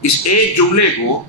اس ایک جملے کو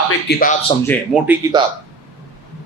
آپ ایک کتاب سمجھیں، موٹی کتاب،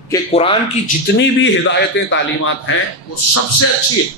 کہ قرآن کی جتنی بھی ہدایتیں، تعلیمات ہیں وہ سب سے اچھی ہے۔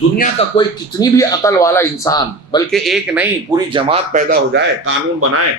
دنیا کا کوئی کتنی بھی عقل والا انسان، بلکہ ایک نہیں پوری جماعت پیدا ہو جائے، قانون بنائے،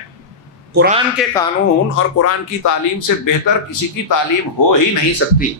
قرآن کے قانون اور قرآن کی تعلیم سے بہتر کسی کی تعلیم ہو ہی نہیں سکتی۔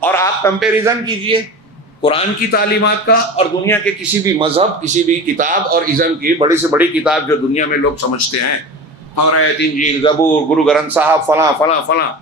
اور آپ کمپیریزن کیجئے قرآن کی تعلیمات کا اور دنیا کے کسی بھی مذہب، کسی بھی کتاب اور ازم کی بڑی سے بڑی کتاب جو دنیا میں لوگ سمجھتے ہیں، توریت، انجیل، زبور، گرو گرنتھ صاحب، فلاں فلاں فلاں۔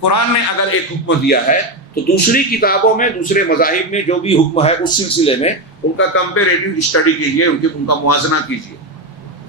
قرآن نے اگر ایک حکم دیا ہے تو دوسری کتابوں میں، دوسرے مذاہب میں جو بھی حکم ہے اس سلسلے میں ان کا کمپیریٹو اسٹڈی کیجئے، ان کا موازنہ کیجئے،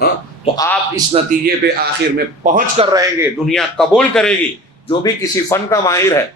ہاں، تو آپ اس نتیجے پہ آخر میں پہنچ کر رہیں گے۔ دنیا قبول کرے گی، جو بھی کسی فن کا ماہر ہے،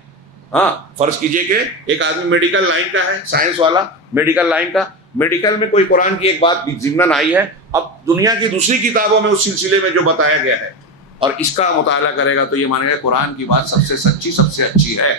ہاں فرض کیجئے کہ ایک آدمی میڈیکل لائن کا ہے، سائنس والا، میڈیکل لائن کا، میڈیکل میں کوئی قرآن کی ایک بات ضمناً آئی ہے، اب دنیا کی دوسری کتابوں میں اس سلسلے میں جو بتایا گیا ہے اور اس کا مطالعہ کرے گا تو یہ مانے گا قرآن کی بات سب سے سچی، سب سے اچھی ہے۔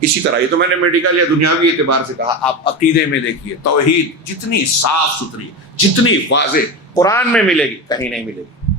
اسی طرح یہ تو میں نے میڈیکل یا دنیاوی اعتبار سے کہا، آپ عقیدے میں دیکھیے، توحید جتنی صاف ستھری، جتنی واضح قرآن میں ملے گی کہیں نہیں ملے گی۔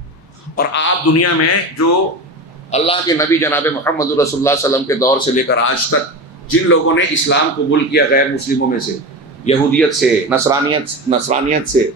اور آپ دنیا میں جو اللہ کے نبی جناب محمد رسول اللہ صلی اللہ علیہ وسلم کے دور سے لے کر آج تک جن لوگوں نے اسلام قبول کیا غیر مسلموں میں سے، یہودیت سے، نصرانیت سے،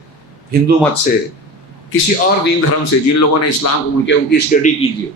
ہندو مت سے، کسی اور دین دھرم سے جن لوگوں نے اسلام قبول کیا، ان کی اسٹڈی کیجیے،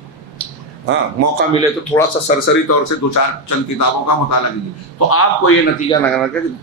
ہاں موقع ملے تو تھوڑا سا سرسری طور سے 2-4 چند کتابوں کا مطالعہ کیجیے، تو آپ کو یہ نتیجہ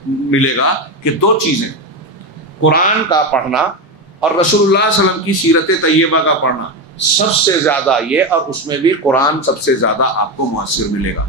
ملے گا کہ دو چیزیں، قرآن کا پڑھنا اور رسول اللہ صلی اللہ علیہ وسلم کی سیرت طیبہ کا پڑھنا سب سے زیادہ یہ، اور اس میں بھی قرآن سب سے زیادہ آپ کو مؤثر ملے گا۔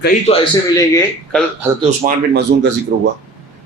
کئی تو ایسے ملیں گے، کل حضرت عثمان بن مظعون کا ذکر ہوا،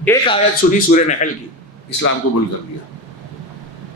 ایک آیت سنی سورہ نحل کی، اسلام قبول کر لیا،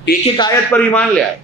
ایک آیت پر ایمان لے آئے،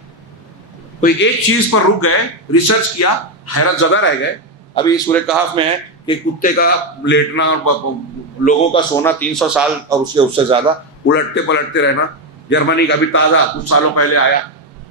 کوئی ایک چیز پر رک گئے، ریسرچ کیا، حیرت زدہ رہ گئے۔ ابھی سورہ کہف میں ہے کہ کتے کا لیٹنا اور لوگوں کا سونا 300 سال اور اس سے زیادہ، الٹتے پلٹتے رہنا۔ جرمنی کا بھی تازہ کچھ سالوں پہلے آیا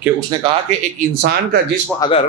کہ اس نے کہا کہ ایک انسان کا جسم اگر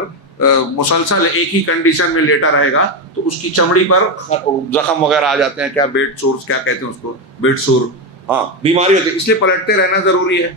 مسلسل ایک ہی کنڈیشن میں لیٹا رہے گا تو اس کی چمڑی پر زخم وغیرہ آ جاتے ہیں، کیا بیڈ سورس کیا کہتے ہیں اس کو، بیڈ سور، ہاں بیماری ہوتی ہے، اس لیے پلٹتے رہنا ضروری ہے۔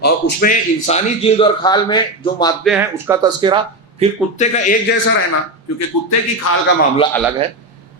اور اس میں انسانی جلد اور کھال میں جو مادے ہیں اس کا تذکرہ، پھر کتے کا ایک جیسا رہنا، کیونکہ کتے کی کھال کا معاملہ الگ ہے۔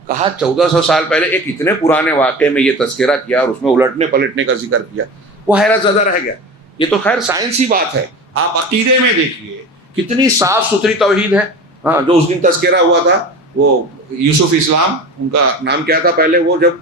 کہا 1400 سال پہلے ایک اتنے پرانے واقعے میں یہ تذکرہ کیا اور اس میں الٹنے پلٹنے کا ذکر کیا، وہ حیرت زدہ رہ گیا۔ یہ تو خیر سائنسی بات ہے، آپ عقیدے میں دیکھیے کتنی صاف ستھری توحید ہے۔ ہاں جو اس دن تذکرہ ہوا تھا وہ یوسف اسلام، ان کا نام کیا تھا پہلے، وہ جب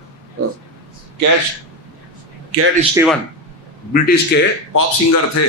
کیٹ اسٹیون برٹش کے پاپ سنگر تھے،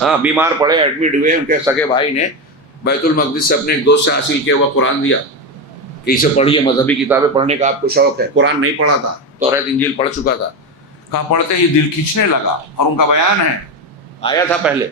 ہاں بیمار پڑے، ایڈمٹ ہوئے، ان کے سگے بھائی نے بیت المقدس سے اپنے ایک دوست سے حاصل کیا ہوا قرآن دیا کہ اسے پڑھیے، مذہبی کتابیں پڑھنے کا آپ کو شوق ہے۔ قرآن نہیں پڑھا تھا، توریت انجیل پڑھ چکا تھا، کہا پڑھتے ہی دل کھینچنے لگا، اور ان کا بیان ہے، آیا تھا پہلے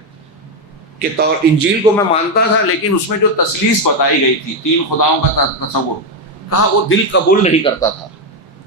کہ انجیل کو میں مانتا تھا لیکن اس میں جو تثلیث بتائی گئی تھی، 3 خداؤں کا تصور، کہا وہ دل قبول نہیں کرتا تھا،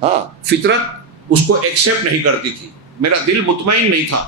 ہاں فطرت اس کو ایکسیپٹ نہیں کرتی تھی، میرا دل مطمئن نہیں تھا۔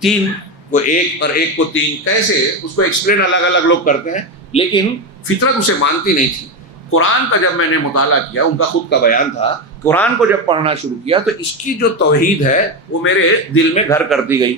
3 وہ 1 اور 1 کو 3 کیسے، اس کو ایکسپلین الگ الگ لوگ کرتے ہیں، لیکن فطرت اسے مانتی نہیں تھی۔ قرآن کا جب میں نے مطالعہ کیا، ان کا خود کا بیان تھا، قرآن کو جب پڑھنا شروع کیا تو اس کی جو توحید ہے وہ میرے دل میں گھر کرتی گئی،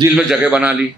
دل میں جگہ بنا لی۔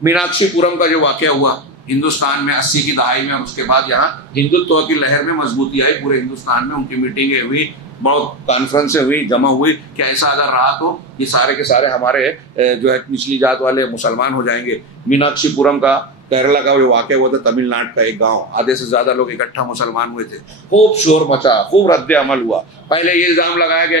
میناکشی پورم کا جو واقعہ ہوا ہندوستان میں 80 کی دہائی میں، اور اس کے بعد یہاں ہندوتو کی لہر میں مضبوطی آئی پورے ہندوستان میں، ان کی میٹنگیں ہوئی، بہت کانفرنسیں ہوئی، جمع ہوئی کہ ایسا اگر رہا تو یہ سارے کے سارے ہمارے جو ہے نچلی ذات والے مسلمان ہو جائیں گے۔ میناکشی پورم کا کیرلا کا جو واقعہ ہوا تھا، تمل ناڈو کا ایک گاؤں، آدھے سے زیادہ لوگ اکٹھا مسلمان ہوئے تھے، خوب شور مچا، خوب رد عمل ہوا۔ پہلے یہ الزام لگایا گیا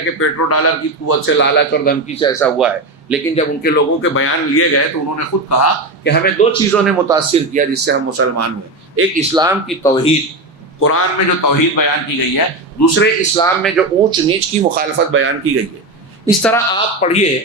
کہ پیٹرو ڈالر کی قوت سے، لالچ اور دھمکی سے ایسا ہوا ہے، لیکن جب ان کے لوگوں کے بیان لیے گئے تو انہوں نے خود کہا کہ ہمیں 2 چیزوں نے متاثر کیا جس سے ہم مسلمان ہوئے، ایک اسلام کی توحید، قرآن میں جو توحید بیان کی گئی ہے، دوسرے اسلام میں جو اونچ نیچ کی مخالفت بیان کی گئی ہے۔ اس طرح آپ پڑھیے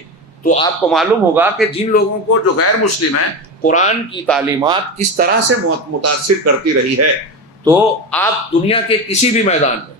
تو آپ کو معلوم ہوگا کہ جن لوگوں کو جو غیر مسلم ہیں، قرآن کی تعلیمات کس طرح سے متاثر کرتی رہی ہے۔ تو آپ دنیا کے کسی بھی میدان میں،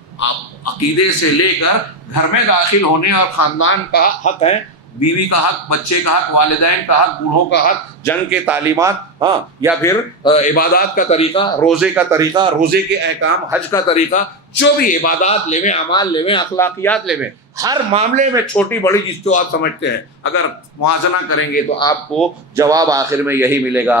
آپ عقیدے سے لے کر گھر میں داخل ہونے اور خاندان کا حق ہے، بیوی کا حق، بچے کا حق، والدین کا حق، بوڑھوں کا حق، جنگ کے تعلیمات، ہاں یا پھر عبادات کا طریقہ، روزے کا طریقہ، روزے کے احکام، حج کا طریقہ، جو بھی عبادات لے میں، اعمال لے میں، اخلاقیات لے میں، ہر معاملے میں چھوٹی بڑی جس کو آپ سمجھتے ہیں اگر موازنہ کریں گے تو آپ کو جواب آخر میں یہی ملے گا،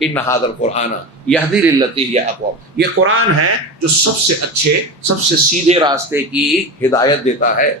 ان ھذا القرآن یہدی للتی ہی اقوم۔ یہ قرآن ہے جو سب سے اچھے، سب سے سیدھے راستے کی ہدایت دیتا ہے۔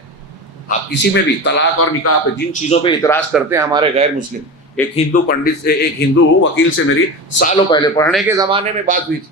آپ کسی میں بھی طلاق اور نکاح پہ جن چیزوں پہ اعتراض کرتے ہیں ہمارے غیر مسلم، ایک ہندو پنڈت سے، ایک ہندو وکیل سے میری سالوں پہلے پڑھنے کے زمانے میں بات ہوئی تھی،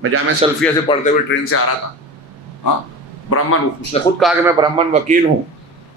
میں جامعہ سلفیہ سے پڑھتے ہوئے ٹرین سے آ رہا تھا، ہاں برہمن، اس نے خود کہا کہ میں برہمن وکیل ہوں،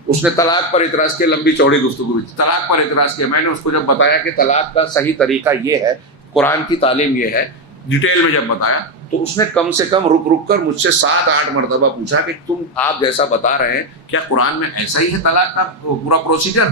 اس نے طلاق پر اعتراض کیا، لمبی چوڑی گفتگو ہوئی، طلاق پر اعتراض کیا، میں نے اس کو جب بتایا کہ طلاق کا صحیح طریقہ یہ ہے، قرآن کی تعلیم یہ ہے، ڈیٹیل میں جب بتایا تو اس نے کم سے کم رک کر مجھ سے 7-8 مرتبہ پوچھا کہ تم آپ جیسا بتا رہے ہیں کیا قرآن میں ایسا ہی ہے طلاق کا پورا پروسیجر،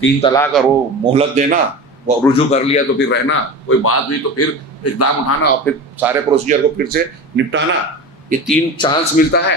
3 طلاق اور وہ مہلت دینا، وہ رجوع کر لیا تو پھر رہنا، کوئی بات ہوئی تو پھر اقدام اٹھانا اور پھر سارے پروسیجر کو پھر سے نپٹانا، یہ 3 چانس ملتا ہے۔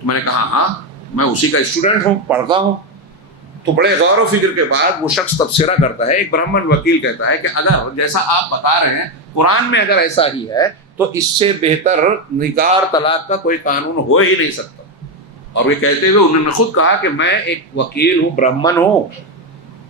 تو میں نے کہا ہاں میں اسی کا اسٹوڈنٹ ہوں، پڑھتا ہوں۔ تو بڑے غور و فکر کے بعد وہ شخص تبصرہ کرتا ہے، ایک برہمن وکیل کہتا ہے کہ اگر جیسا آپ بتا رہے ہیں قرآن میں اگر ایسا ہی ہے تو اس سے بہتر نکاح اور طلاق کا کوئی قانون ہو ہی نہیں سکتا۔ اور یہ کہتے ہوئے انہوں نے خود کہا کہ میں ایک وکیل ہوں، برہمن ہوں،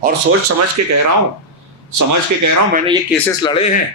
اور سوچ سمجھ کے کہہ رہا ہوں، میں نے یہ کیسز لڑے ہیں،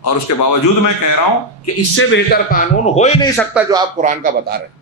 اور اس کے باوجود میں کہہ رہا ہوں کہ اس سے بہتر قانون ہو ہی نہیں سکتا جو آپ قرآن کا بتا رہے ہیں۔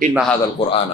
ان ھذا القرآن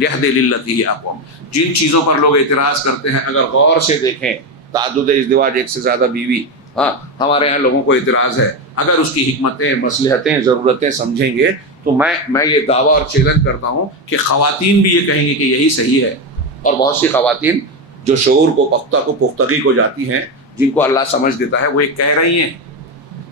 یہدی للتی ہی اقوم۔ جن چیزوں پر لوگ اعتراض کرتے ہیں اگر غور سے دیکھیں، تعدد ازدواج، ایک سے زیادہ بیوی، ہمارے یہاں لوگوں کو اعتراض ہے، اگر اس کی حکمتیں، مصلحتیں، ضرورتیں سمجھیں گے تو میں یہ دعویٰ اور چیلنج کرتا ہوں کہ خواتین بھی یہ کہیں گے کہ یہی صحیح ہے۔ اور بہت سی خواتین جو شعور کو پختگی کو جاتی ہیں، جن کو اللہ سمجھ دیتا ہے، وہ یہ کہہ رہی ہیں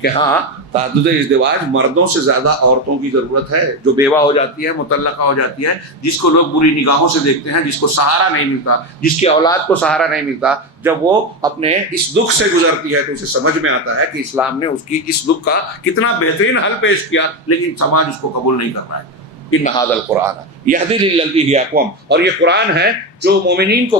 کہ ہاں تعدد ازدواج مردوں سے زیادہ عورتوں کی ضرورت ہے، جو بیوہ ہو جاتی ہے، مطلقہ ہو جاتی ہے، جس کو لوگ بری نگاہوں سے دیکھتے ہیں، جس کو سہارا نہیں ملتا، جس کی اولاد کو سہارا نہیں ملتا، جب وہ اپنے اس دکھ سے گزرتی ہے تو اسے سمجھ میں آتا ہے کہ اسلام نے اس کی اس دکھ کا کتنا بہترین حل پیش کیا، لیکن سماج اس کو قبول نہیں کر رہا ہے۔ ان ھذا القرآن یہدی للتی ہی اقوم، اور یہ قرآن ہے جو مومنین کو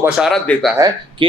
بشارت دیتا ہے کہ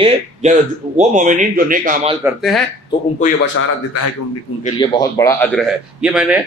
وہ مومنین جو نیک اعمال کرتے ہیں تو ان کو یہ بشارت دیتا ہے کہ ان کے لیے بہت بڑا اجر ہے۔ یہ میں نے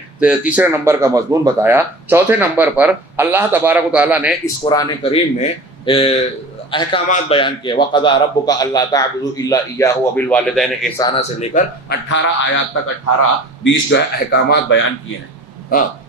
تیسرے نمبر کا مضمون بتایا۔ چوتھے نمبر پر اللہ تبارک و تعالیٰ نے اس قرآن کریم میں احکامات بیان کیے۔ وَقَضَىٰ رَبُّكَ أَلَّا تَعْبُدُوا إِلَّا إِيَّاهُ وَبِالْوَالِدَيْنِ إِحْسَانًا سے لے کر 18 آیات تک 18-20 جو ہے احکامات بیان کیے ہیں۔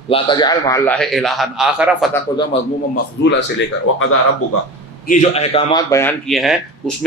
لا تجعل مع اللہ الہا آخر فتقعد مذموما مخذولا سے لے کر وقضى ربک، یہ جو احکامات بیان کیے ہیں اس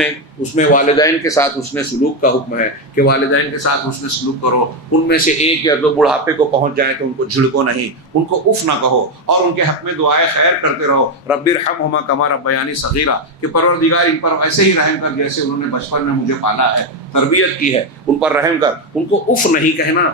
میں والدین کے ساتھ حسن سلوک کا حکم ہے کہ والدین کے ساتھ حسن سلوک کرو، ان میں سے ایک یا دو بڑھاپے کو پہنچ جائیں تو ان کو جھڑکو نہیں، ان کو اف نہ کہو، اور ان کے حق میں دعائے خیر کرتے رہو۔ رب ارحمہما کما ربیانی صغیرا، کہ پروردگار ان پر ایسے ہی رحم کر جیسے انہوں نے بچپن میں مجھے پالا ہے، تربیت کی ہے، ان پر رحم کر، ان کو اف نہیں کہنا،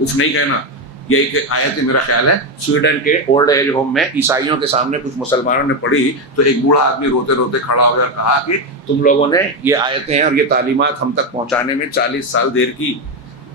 اف نہیں کہنا۔ یہ ایک آیت میرا خیال ہے سویڈن کے اولڈ ایج ہوم میں عیسائیوں کے سامنے کچھ مسلمانوں نے پڑھی تو ایک بوڑھا آدمی روتے روتے کھڑا ہو گیا اور کہا کہ تم لوگوں نے یہ آیتیں اور یہ تعلیمات ہم تک پہنچانے میں 40 سال دیر کی۔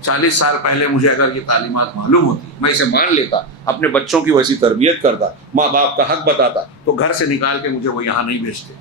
40 سال پہلے مجھے اگر یہ تعلیمات معلوم ہوتی میں اسے مان لیتا، اپنے بچوں کی ویسی تربیت کرتا، ماں باپ کا حق بتاتا، تو گھر سے نکال کے مجھے وہ یہاں نہیں بھیجتے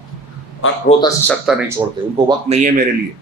اور روتا سکتا نہیں چھوڑتے، ان کو وقت نہیں ہے میرے لیے۔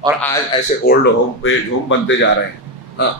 اور آج ایسے اولڈ ہوم بنتے جا رہے ہیں۔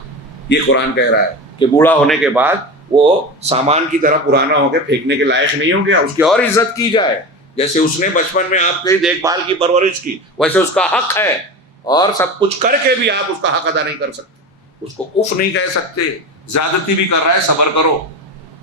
یہ قرآن کہہ رہا ہے کہ بوڑھا ہونے کے بعد وہ سامان کی طرح پرانا ہو کے پھینکنے کے لائق نہیں ہو گیا، اس کی اور عزت کی جائے، جیسے اس نے بچپن میں آپ کی دیکھ بھال کی، پرورش کی، ویسے اس کا حق ہے، اور سب کچھ کر کے بھی آپ اس کا حق ادا نہیں کر سکتے، اس کو اف نہیں کہہ سکتے، زیادتی بھی کر رہا ہے، صبر کرو۔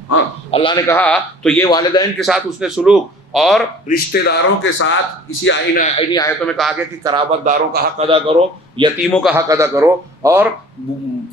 اللہ نے کہا تو یہ والدین کے ساتھ اس نے سلوک، اور رشتہ داروں کے ساتھ اسی انہی آیتوں میں کہا گیا کہ قرابت داروں کا حق ادا کرو، یتیموں کا حق ادا کرو، اور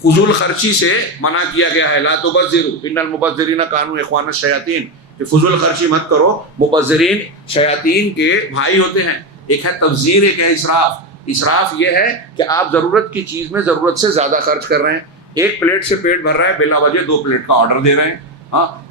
فضول خرچی سے منع کیا گیا ہے۔ لا تبذروا ان المبذرین کانوا اخوان الشیاطین، کہ فضول خرچی مت کرو، مبذرین شیاطین کے بھائی ہوتے ہیں۔ ایک ہے تبذیر، ایک ہے اسراف۔ اسراف یہ ہے کہ آپ ضرورت کی چیز میں ضرورت سے زیادہ خرچ کر رہے ہیں، ایک پلیٹ سے پیٹ بھر رہا ہے، بلا وجہ 2 پلیٹ کا آرڈر دے رہے ہیں،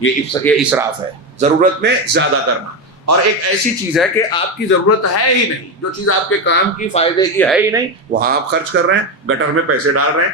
یہ اسراف ہے، ضرورت میں زیادہ کرنا۔ اور ایک ایسی چیز ہے کہ آپ کی ضرورت ہے ہی نہیں، جو چیز آپ کے کام کی، فائدے کی ہے ہی نہیں، وہاں آپ خرچ کر رہے ہیں، گٹر میں پیسے ڈال رہے ہیں،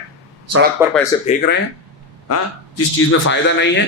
سڑک پر پیسے پھینک رہے ہیں، جس چیز میں فائدہ نہیں ہے،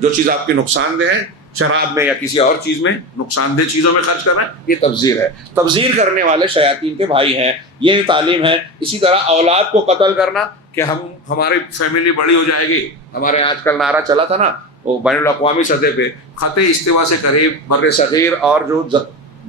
جو چیز آپ کی نقصان دہ ہے، شراب میں یا کسی اور چیز میں نقصان دہ چیزوں میں خرچ کر رہے ہیں، یہ تبذیر ہے۔ تبذیر کرنے والے شیاطین کے بھائی ہیں، یہ تعلیم ہے۔ اسی طرح اولاد کو قتل کرنا کہ ہماری فیملی بڑی ہو جائے گی۔ ہمارے آج کل نعرہ چلا تھا نا، وہ بین الاقوامی سطح پہ خط استوا سے قریب بر صغیر اور جو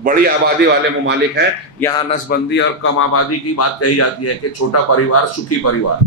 بڑی آبادی والے ممالک ہیں، یہاں نسل بندی اور کم آبادی کی بات کہی جاتی ہے کہ چھوٹا پریوار سکھی پریوار،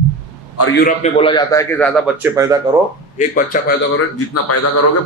اور یورپ میں بولا جاتا ہے کہ زیادہ بچے پیدا کرو، ایک بچہ پیدا کرو، جتنا پیدا کرو گے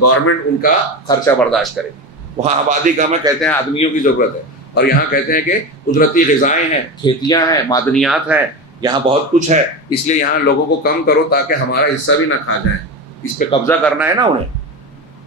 گورنمنٹ ان کا خرچہ برداشت کرے گی۔ وہاں آبادی کم ہے، کہتے ہیں آدمیوں کی ضرورت ہے، اور یہاں کہتے ہیں کہ قدرتی غذائیں ہیں، کھیتیاں ہیں، معدنیات ہیں، یہاں بہت کچھ ہے، اس لیے یہاں لوگوں کو کم کرو تاکہ ہمارا حصہ بھی نہ کھا جائیں۔ اس پہ قبضہ کرنا ہے نا انہیں،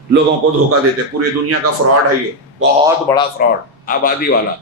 لوگوں کو دھوکہ دیتے، پوری دنیا کا فراڈ ہے، یہ بہت بڑا فراڈ، آبادی والا۔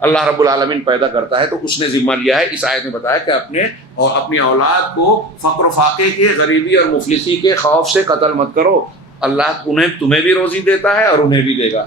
اللہ رب العالمین پیدا کرتا ہے تو اس نے ذمہ لیا ہے۔ اس آیت میں بتایا کہ اپنی اولاد کو فقر و فاقے کے، غریبی اور مفلسی کے خوف سے قتل مت کرو، اللہ تمہیں بھی روزی دیتا ہے اور انہیں بھی دے گا،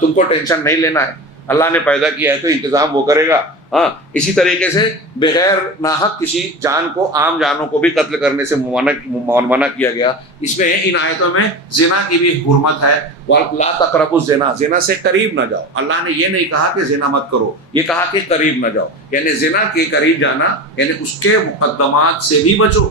تم کو ٹینشن نہیں لینا ہے، اللہ نے پیدا کیا ہے تو انتظام وہ کرے گا۔ ہاں اسی طریقے سے بغیر ناحق کسی جان کو، عام جانوں کو بھی قتل کرنے سے منع کیا گیا۔ اس میں ان آیتوں میں زنا کی بھی حرمت ہے، لا تقربوا الزنا، زنا سے قریب نہ جاؤ۔ اللہ نے یہ نہیں کہا کہ زنا مت کرو، یہ کہا کہ قریب نہ جاؤ، یعنی زنا کے قریب جانا یعنی اس کے مقدمات سے بھی بچو،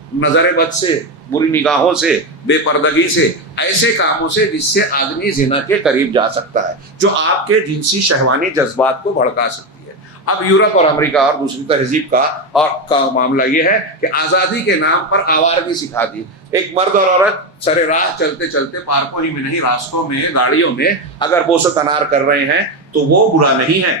نظر بد سے، بری نگاہوں سے، بے پردگی سے، ایسے کاموں سے جس سے آدمی زنا کے قریب جا سکتا ہے، جو آپ کے جنسی شہوانی جذبات کو بھڑکا سکتی ہے۔ اب یورپ اور امریکہ اور دوسری تہذیب کا معاملہ یہ ہے کہ آزادی کے نام پر آوارگی سکھا دی۔ ایک مرد اور عورت سر راہ چلتے چلتے، پارکوں ہی میں نہیں، راستوں میں، گاڑیوں میں اگر بوس و تنار کر رہے ہیں تو وہ برا نہیں ہے۔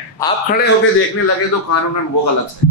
آپ کھڑے ہو کے دیکھنے لگے تو قانوناً وہ غلط ہے۔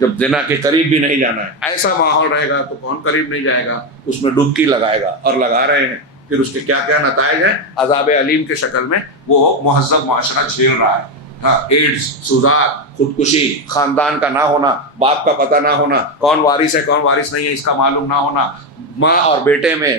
جب زنا کے قریب بھی نہیں جانا ہے، ایسا ماحول رہے گا تو کون قریب نہیں جائے گا، اس میں ڈبکی لگائے گا، اور لگا رہے ہیں۔ پھر اس کے کیا کیا نتائج ہیں، عذاب علیم کے شکل میں وہ مہذب معاشرہ جھیل رہا ہے۔ ہاں، ایڈز، سوزات، خودکشی، خاندان کا نہ ہونا، باپ کا پتہ نہ ہونا، کون وارث ہے کون وارث نہیں ہے اس کا معلوم نہ ہونا، ماں اور بیٹے میں،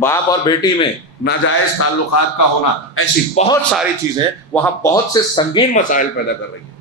باپ اور بیٹی میں ناجائز تعلقات کا ہونا، ایسی بہت ساری چیزیں وہاں بہت سے سنگین مسائل پیدا کر رہی ہیں۔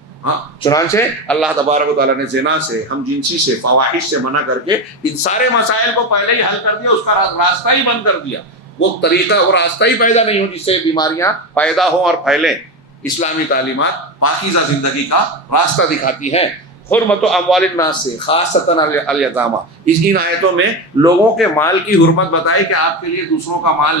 ہاں، چنانچہ اللہ تبارک و تعالیٰ نے زنا سے، ہم جنسی سے، فواحش سے منع کر کے ان سارے مسائل کو پہلے ہی حل کر دیا، اس کا راستہ ہی بند کر دیا۔ وہ طریقہ، وہ راستہ ہی پیدا نہیں ہو جس سے بیماریاں پیدا ہوں اور پھیلیں۔ اسلامی تعلیمات پاکیزہ زندگی کا راستہ دکھاتی ہیں۔ حرمت اموال الناس سے، خاصتاً الیتامى، ان آیتوں میں لوگوں کے مال کی حرمت بتائی کہ آپ کے لیے دوسروں کا مال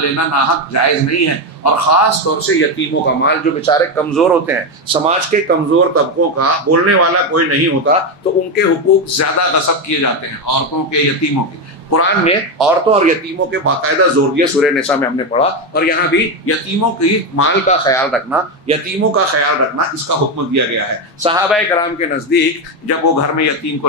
لینا ناحق جائز نہیں ہے، اور خاص طور سے یتیموں کا مال، جو بیچارے کمزور ہوتے ہیں، سماج کے کمزور طبقوں کا بولنے والا کوئی نہیں ہوتا، تو ان کے حقوق زیادہ غصب کیے جاتے ہیں، عورتوں کے، یتیموں کے۔ قرآن نے عورتوں اور یتیموں کے باقاعدہ زور دیا، سورہ نساء میں ہم نے پڑھا، اور یہاں بھی یتیموں کی مال کا خیال رکھنا، یتیموں کا خیال رکھنا، اس کا حکم دیا گیا ہے۔ صحابہ کرام کے نزدیک جب وہ گھر میں یتیم کو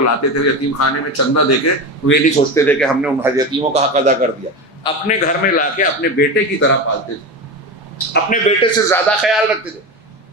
لاتے تھے، یتیم خانے میں چندہ دے کے، وہ یہ نہیں سوچتے تھے کہ ہم نے ان یتیموں کا حق ادا کر دیا، اپنے گھر میں لا کے اپنے بیٹے کی طرح پالتے تھے، اپنے بیٹے سے زیادہ خیال رکھتے تھے۔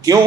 کیوں؟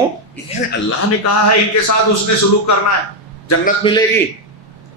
اللہ نے کہا ہے ان کے ساتھ اس نے سلوک کرنا ہے، جنت ملے گی۔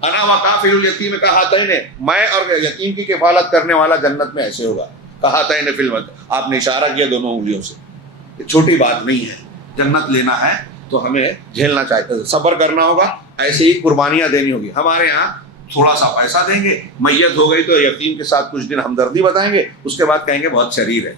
انا وکافل الیتیم کہاتین، میں اور یتیم کی کفالت کرنے والا جنت میں ایسے ہوگا، کہاتین فی المد، آپ نے اشارہ کیا دونوں انگلیوں سے۔ یہ چھوٹی بات نہیں ہے، جنت لینا ہے تو ہمیں جھیلنا چاہیے، صبر کرنا ہوگا، ایسے ہی قربانیاں دینی ہوگی۔ ہمارے یہاں تھوڑا سا پیسہ دیں گے، میت ہو گئی تو یتیم کے ساتھ کچھ دن ہمدردی بتائیں گے، اس کے بعد کہیں گے بہت شریر ہے،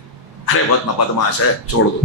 ارے بہت بدماش ہے، چھوڑ دو۔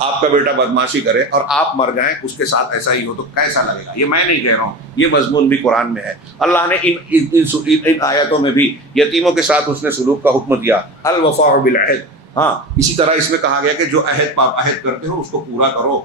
آپ کا بیٹا بدماشی کرے اور آپ مر جائیں، اس کے ساتھ ایسا ہی ہو تو کیسا لگے گا؟ یہ میں نہیں کہہ رہا ہوں، یہ مضمون بھی قرآن میں ہے۔ اللہ نے ان آیتوں میں بھی یتیموں کے ساتھ اس نے سلوک کا حکم دیا، الوفاء بالعہد۔ ہاں، اسی طرح اس میں کہا گیا کہ جو عہد کرتے ہو اس کو پورا کرو،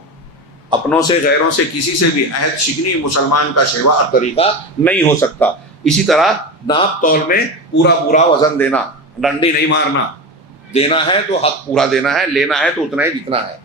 اپنوں سے، غیروں سے، کسی سے بھی عہد شکنی مسلمان کا شیوا اور طریقہ نہیں ہو سکتا۔ اسی طرح ناپ تول میں پورا وزن دینا، ڈنڈی نہیں مارنا، دینا ہے تو حق پورا دینا ہے، لینا ہے تو اتنا ہی جتنا ہے۔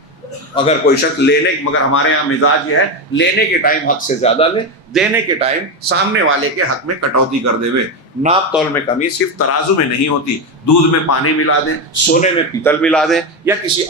اگر کوئی شخص مگر ہمارے یہاں مزاج یہ ہے، لینے کے ٹائم حق سے زیادہ لے، دینے کے ٹائم سامنے والے کے حق میں کٹوتی کر دے۔ ناپ تول میں کمی صرف ترازو میں نہیں ہوتی، دودھ میں پانی ملا دیں، سونے میں پیتل ملا دیں، یا کسی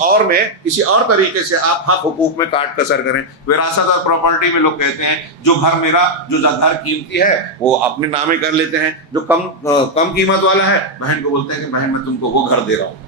اور طریقے سے آپ حق حقوق میں کاٹ کسر کریں۔ وراثت اور پراپرٹی میں لوگ کہتے ہیں جو گھر قیمتی ہے وہ اپنے نامے کر لیتے ہیں، جو کم قیمت والا ہے بہن کو بولتے ہیں کہ بہن میں تم کو وہ گھر دے رہا ہوں،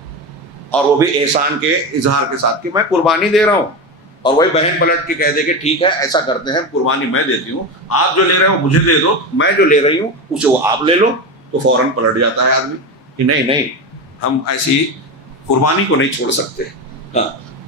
اور وہ بھی احسان کے اظہار کے ساتھ کہ میں قربانی دے رہا ہوں، اور وہی بہن پلٹ کے کہہ دے کہ ٹھیک ہے ایسا کرتے ہیں، قربانی میں دیتی ہوں، آپ جو لے رہے ہو مجھے دے دو، میں جو لے رہی ہوں اسے وہ آپ لے لو، تو فوراً پلٹ جاتا ہے آدمی کہ نہیں ہم ایسی قربانی کو نہیں چھوڑ سکتے۔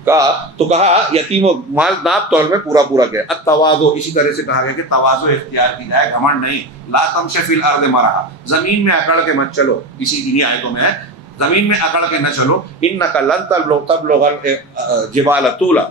کہا یتیم و مال ناپ تول میں پورا کیا۔ التواضع، اسی طرح سے کہا گیا کہ تواضع اختیار کی جائے، گھمنڈ نہیں۔ لا تمشی فی الارض مرحا، زمین میں اکڑ کے مت چلو، انہی آیتوں میں ہے، زمین میں اکڑ کے نہ چلو۔ انک لن تبلغ الجبال طولا،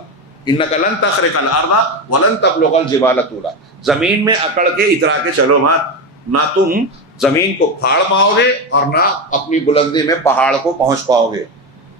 انک لن تخرق الارض ولن تبلغ الجبال طولا، زمین میں اکڑ کے اترا کے چلو مت، نہ تم زمین کو پھاڑ پاؤ گے اور نہ اپنی بلندی میں پہاڑ کو پہنچ پاؤ گے۔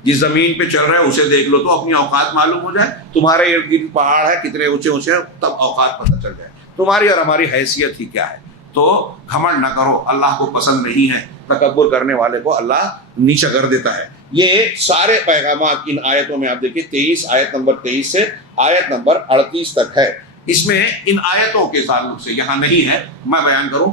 جس زمین پہ چل رہے ہیں اسے دیکھ لو تو اپنی اوقات معلوم ہو جائے، تمہارے ارد گرد پہاڑ ہے کتنے اونچے ہیں، تب اوقات پتہ چل جائے تمہاری اور ہماری حیثیت ہی کیا ہے۔ تو گھمنڈ نہ کرو، اللہ کو پسند نہیں ہے، تکبر کرنے والے کو اللہ نیچا کر دیتا ہے۔ یہ سارے پیغامات ان آیتوں میں آپ دیکھیں، آیت نمبر 23 سے آیت نمبر 38 تک ہے۔ اس میں ان آیتوں کے تعلق سے یہاں نہیں ہے، میں بیان کروں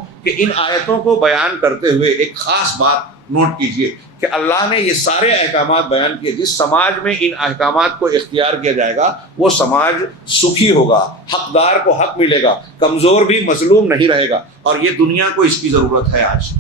کہ ان آیتوں کو بیان کرتے ہوئے ایک خاص بات نوٹ کیجئے کہ اللہ نے یہ سارے احکامات بیان کیے. جس سماج میں ان احکامات کو اختیار کیا جائے گا وہ سماج سکھی ہوگا, حقدار کو حق ملے گا, کمزور بھی مظلوم نہیں رہے گا. اور یہ دنیا کو اس کی ضرورت ہے. آج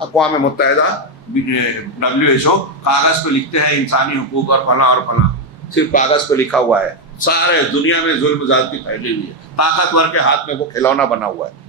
اقوام متحدہ WHO کاغذ پہ لکھتے ہیں انسانی حقوق اور فلاں, صرف کاغذ پہ لکھا ہوا ہے. سارے دنیا میں ظلم زیادتی پھیلی ہوئی ہے, طاقتور کے ہاتھ میں وہ کھلونا بنا ہوا ہے.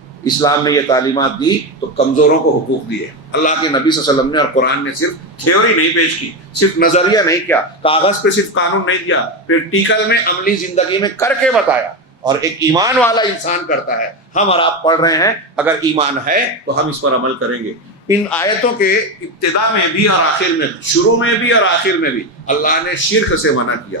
اسلام نے یہ تعلیمات دی تو کمزوروں کو حقوق دیے. اللہ کے نبی صلی اللہ علیہ وسلم نے اور قرآن نے صرف تھیوری نہیں پیش کی, صرف نظریہ نہیں کیا, کاغذ پہ صرف قانون نہیں دیا, پریکٹیکل میں عملی زندگی میں کر کے بتایا. اور ایک ایمان والا انسان کرتا ہے. ہم اور آپ پڑھ رہے ہیں, اگر ایمان ہے تو ہم اس پر عمل کریں گے. ان آیتوں کے ابتدا میں بھی اور آخر میں, شروع میں بھی اور آخر میں بھی اللہ نے شرک سے منع کیا.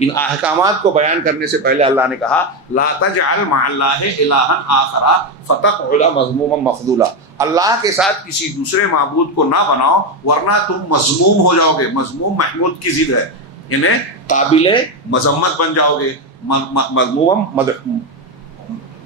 ان احکامات کو بیان کرنے سے پہلے اللہ نے کہا لا تجعل مع اللہ الہا آخر فتقعد مذموما مخذولا. اللہ کے ساتھ کسی دوسرے معبود کو نہ بناؤ ورنہ تم مذموم ہو جاؤ گے. مذموم محمود کی ضد ہے, یعنی قابل مذمت بن جاؤ گے. مذموما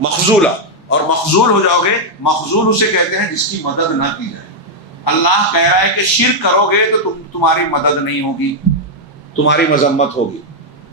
مخذولا, اور مخذول ہو جاؤ گے. مخذول اسے کہتے ہیں جس کی مدد نہ کی جائے. اللہ کہہ رہا ہے کہ شرک کرو گے تو تمہاری مدد نہیں ہوگی, تمہاری مذمت ہوگی.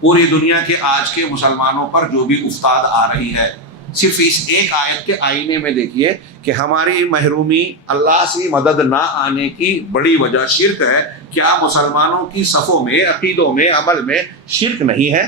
پوری دنیا کے آج کے مسلمانوں پر جو بھی افتاد آ رہی ہے, صرف اس ایک آیت کے آئینے میں دیکھیے کہ ہماری محرومی, اللہ سے مدد نہ آنے کی بڑی وجہ شرک ہے. کیا مسلمانوں کی صفوں میں, عقیدوں میں, عمل میں شرک نہیں ہے؟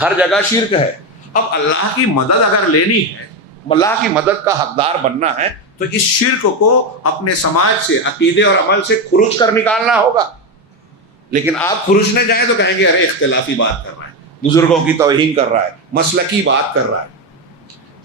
ہر جگہ شرک ہے. اب اللہ کی مدد اگر لینی ہے, اللہ کی مدد کا حقدار بننا ہے, تو اس شرک کو اپنے سماج سے, عقیدے اور عمل سے کھروچ کر نکالنا ہوگا. لیکن آپ کھروچنے جائیں تو کہیں گے ارے اختلافی بات کر رہا ہے, بزرگوں کی توہین کر رہا ہے, مسلکی بات کر رہا ہے.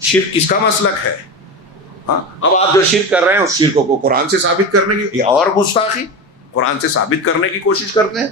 شرک کس کا مسلک ہے؟ اب آپ جو شرک کر رہے ہیں اس شرک کو قرآن سے ثابت کرنے کی, اور گستاخی قرآن سے ثابت کرنے کی کوشش کرتے ہیں.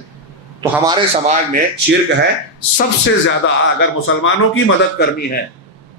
تو ہمارے سماج میں شرک ہے سب سے زیادہ. اگر مسلمانوں کی مدد کرنی ہے,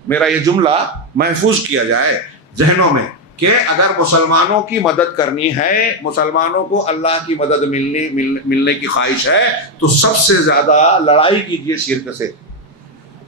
میرا یہ جملہ محفوظ کیا جائے ذہنوں میں, کہ اگر مسلمانوں کی مدد کرنی ہے, مسلمانوں کو اللہ کی مدد ملنے کی خواہش ہے, تو سب سے زیادہ لڑائی کیجیے شرک سے.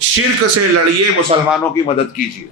شرک سے لڑیے, مسلمانوں کی مدد کیجیے.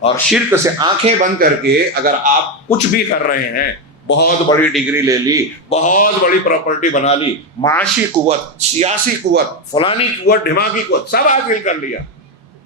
اور شرک سے آنکھیں بند کر کے اگر آپ کچھ بھی کر رہے ہیں, بہت بڑی ڈگری لے لی, بہت بڑی پراپرٹی بنا لی, معاشی قوت, سیاسی قوت, فلانی قوت, دماغی قوت سب حاصل کر لیا,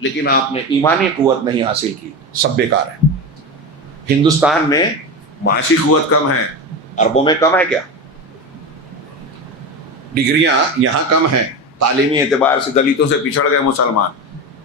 لیکن آپ نے ایمانی قوت نہیں حاصل کی, سب بیکار ہے. ہندوستان میں معاشی قوت کم ہے, اربوں میں کم ہے کیا؟ ڈگریاں یہاں کم ہیں, تعلیمی اعتبار سے دلتوں سے پچھڑ گئے مسلمان.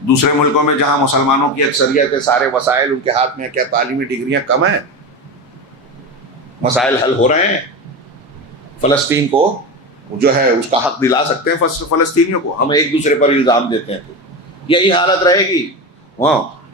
دوسرے ملکوں میں جہاں مسلمانوں کی اکثریت ہے, سارے وسائل ان کے ہاتھ میں, کیا تعلیمی ڈگریاں کم ہیں؟ مسائل حل ہو رہے ہیں. فلسطین کو جو ہے اس کا حق دلا سکتے ہیں فلسطینیوں کو. ہم ایک دوسرے پر الزام دیتے ہیں, تو یہی حالت رہے گی.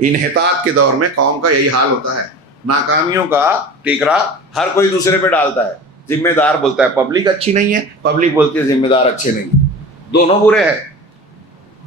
انحطاط کے دور میں قوم کا یہی حال ہوتا ہے. ناکامیوں کا ٹیکرا ہر کوئی دوسرے پہ ڈالتا ہے. ذمہ دار بولتا ہے پبلک اچھی نہیں ہے, پبلک بولتی ہے ذمہ دار اچھے نہیں ہیں. دونوں برے ہیں,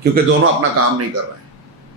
کیونکہ دونوں اپنا کام نہیں کر رہے ہیں.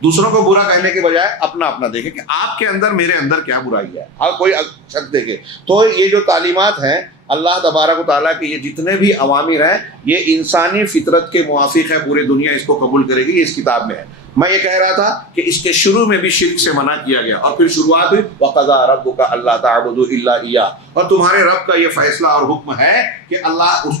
دوسروں کو برا کہنے کے بجائے اپنا اپنا دیکھیں کہ آپ کے اندر, میرے اندر کیا برائی ہے, ہر کوئی شک دیکھے. تو یہ جو تعلیمات ہیں اللہ تبارک و تعالیٰ کے, یہ جتنے بھی اوامر ہیں, یہ انسانی فطرت کے موافق ہے. پوری دنیا اس کو قبول کرے گی, یہ اس کتاب میں ہے. میں یہ کہہ رہا تھا کہ اس کے شروع میں بھی شرک سے منع کیا گیا, اور پھر شروعات ہوئی وَقَضَىٰ رَبُّكَ أَلَّا تَعْبُدُوا إِلَّا إِيَّاهُ, اور تمہارے رب کا یہ فیصلہ اور حکم ہے کہ اللہ, اس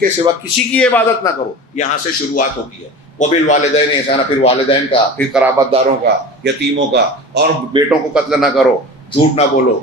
کے سوا کسی کی عبادت نہ کرو. یہاں سے شروعات ہوتی ہے. وَبِالْوَالِدَيْنِ إِحْسَانًا, پھر والدین کا, پھر قرابت داروں کا, یتیموں کا, اور بیٹوں کو قتل نہ کرو, جھوٹ نہ بولو,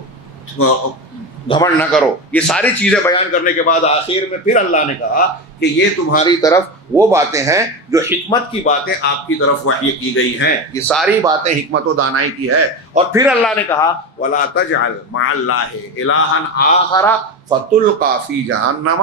گھمنڈ نہ کرو. یہ ساری چیزیں بیان کرنے کے بعد آخر میں پھر اللہ نے کہا کہ یہ تمہاری طرف وہ باتیں ہیں جو حکمت کی باتیں آپ کی طرف وحی کی گئی ہیں. یہ ساری باتیں حکمت و دانائی کی ہے. اور پھر اللہ نے کہا وَلَا تَجْعَلْ مَعَ اللَّهِ إِلَٰهًا آخَرَ فَتُلْقَىٰ فِي جَهَنَّمَ,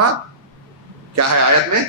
کیا ہے آیت میں,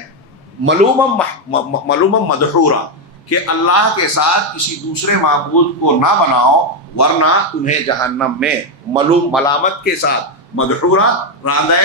ملومم مدحورا, کہ اللہ کے ساتھ کسی دوسرے معبود کو نہ بناؤ ورنہ تمہیں جہنم میں ملوم, ملامت کے ساتھ, مدحورا, راندہ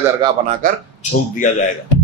درگاہ بنا کر جھونک دیا جائے گا.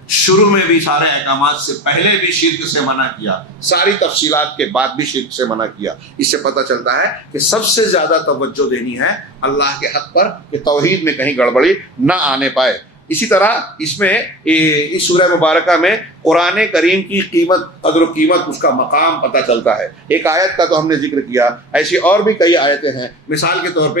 شروع میں بھی سارے احکامات سے پہلے بھی شرک سے منع کیا, ساری تفصیلات کے بعد بھی شرک سے منع کیا. اس سے پتہ چلتا ہے کہ سب سے زیادہ توجہ دینی ہے اللہ کے حق پر, کہ توحید میں کہیں گڑبڑی نہ آنے پائے. اسی طرح اس میں اس سورہ مبارکہ میں قرآن کریم کی قیمت، قدر و قیمت، اس کا مقام پتہ چلتا ہے۔ ایک آیت کا تو ہم نے ذکر کیا، ایسی اور بھی کئی آیتیں ہیں۔ مثال کے طور پہ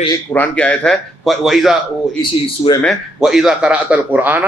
ایک قرآن کی آیت ہے وَإِذَا، اسی سورہ میں وَإِذَا قَرَأْتَ الْقُرْآنَ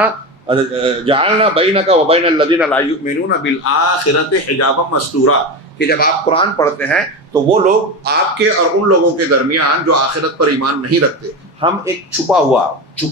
جَعَلْنَا بَيْنَكَ وَبَيْنَ الَّذِينَ لَا يُؤْمِنُونَ بِالْآخِرَةِ حِجَابًا مَسْتُورًا، کہ جب آپ قرآن پڑھتے ہیں تو وہ لوگ آپ کے اور ان لوگوں کے درمیان جو آخرت پر ایمان نہیں رکھتے، ہم ایک چھپا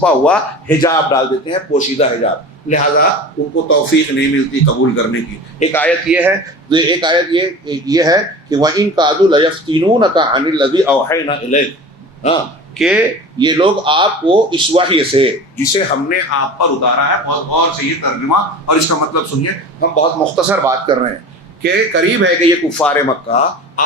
ہوا حجاب ڈال دیتے ہیں، پوشیدہ حجاب، لہذا ان کو توفیق نہیں ملتی قبول کرنے کی۔ ایک آیت یہ ہے کہ وَإِن كَادُوا لَيَفْتِنُونَكَ عَنِ الَّذِي أَوْحَيْنَا إِلَيْكَ، کہ یہ لوگ آپ کو اس وحی سے جسے ہم نے آپ پر اتارا ہے، اور غور سے یہ ترجمہ اور اس کا مطلب سنیے، ہم بہت مختصر بات کر رہے ہیں کہ قریب ہے کہ یہ کفار مکہ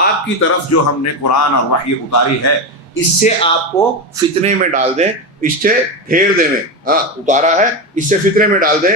آپ کی طرف جو ہم نے قرآن اور وحی اتاری ہے، اس سے آپ کو فتنے میں ڈال دیں، اس سے پھیر دیں میں اتارا ہے، اس سے فتنے میں ڈال دیں،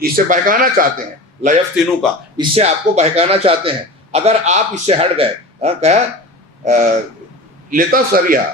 اس سے بہکانا چاہتے ہیں، لیفتنو کا، اس سے آپ کو بہکانا چاہتے ہیں۔ اگر آپ اس سے ہٹ گئے، لتفتریھا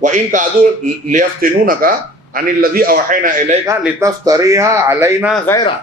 وَإِن كَادُوا لِيَفْتِنُونَكَ عَنِ الَّذِي أَوْحَيْنَا إِلَيْكَ لِتَفْتَرِيَ عَلَيْنَا غَيْرَهُ،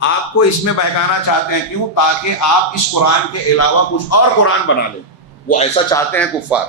آپ کو اس میں بہکانا چاہتے ہیں، کیوں؟ تاکہ آپ اس قرآن کے علاوہ کچھ اور قرآن بنا لیں۔ وہ ایسا چاہتے ہیں کفار،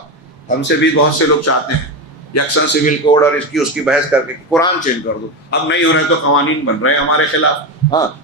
ہم سے بھی بہت سے لوگ چاہتے ہیں یکساں سول کوڈ اور اس کی بحث کر کے قرآن چینج کر دو، اب نہیں ہو رہے تو قوانین بن رہے ہیں ہمارے خلاف،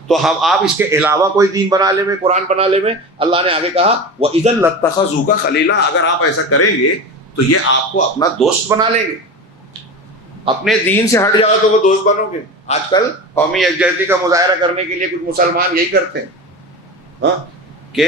تو ہم آپ اس کے علاوہ کوئی دین بنا لے میں، قرآن بنا لے میں۔ اللہ نے آگے کہا وَإِذًا لَاتَّخَذُوكَ خَلِيلًا، اگر آپ ایسا کریں گے تو یہ آپ کو اپنا دوست بنا لیں گے، اپنے دین سے ہٹ جاؤ تو وہ دوست بنو گے۔ آج کل قومی یکجہتی کا مظاہرہ کرنے کے لیے کچھ مسلمان یہی کرتے ہیں کہ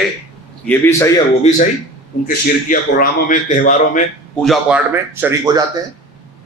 یہ بھی صحیح ہے وہ بھی صحیح، ان کے شرکیہ پروگراموں میں، تہواروں میں، پوجا پاٹ میں شریک ہو جاتے ہیں۔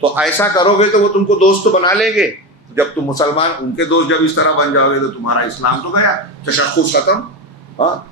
تو ایسا کرو گے تو وہ تم کو دوست بنا لیں گے، جب تم مسلمان ان کے دوست جب اس طرح بن جاؤ گے تو تمہارا اسلام تو گیا، تشخص ختم۔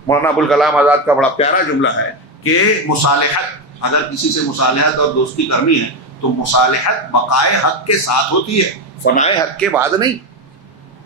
مولانا ابوالکلام آزاد کا بڑا پیارا جملہ ہے کہ مصالحت، اگر کسی سے مصالحت اور دوستی کرنی ہے تو مصالحت بقائے حق کے ساتھ ہوتی ہے، فنائے حق کے بعد نہیں۔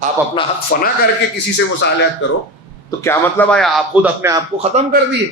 آپ اپنا حق فنا کر کے کسی سے مصالحت کرو تو کیا مطلب آیا؟ آپ خود اپنے آپ کو ختم کر دیے۔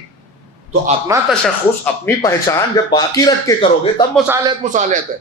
تو اپنا تشخص، اپنی پہچان جب باقی رکھ کے کرو گے تب مصالحت ہے،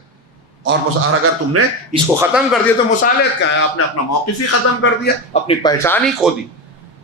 اور اگر تم نے اس کو ختم کر دیا تو مصالحت کیا ہے؟ آپ نے اپنا موقف ہی ختم کر دیا، اپنی پہچان ہی کھو دی۔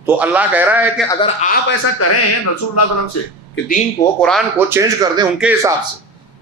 تو اللہ کہہ رہا ہے کہ اگر آپ ایسا کریں رسول اللہ صلی اللہ علیہ وسلم سے کہ دین کو، قرآن کو چینج کر دیں ان کے حساب سے،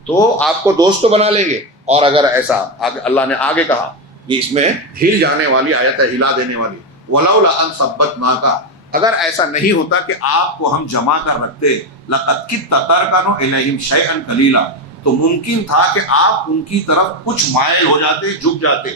تو آپ کو دوست تو بنا لیں گے۔ اور اگر ایسا، اللہ نے آگے کہا، یہ اس میں ہل جانے والی آیت ہے، ہلا دینے والی، وَلَوْلَا أَن ثَبَّتْنَاكَ، اگر ایسا نہیں ہوتا کہ آپ کو ہم جمع کر رکھتے، لَقَدْ كِدتَّ تَرْكَنُ إِلَيْهِمْ شَيْئًا قَلِيلًا، تو ممکن تھا کہ آپ ان کی طرف کچھ مائل ہو جاتے، جھک جاتے۔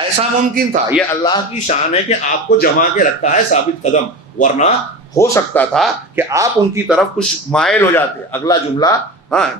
ایسا ممکن تھا، یہ اللہ کی شان ہے کہ آپ کو جمع کے رکھتا ہے ثابت قدم، ورنہ ہو سکتا تھا کہ آپ ان کی طرف کچھ مائل ہو جاتے۔ اگلا جملہ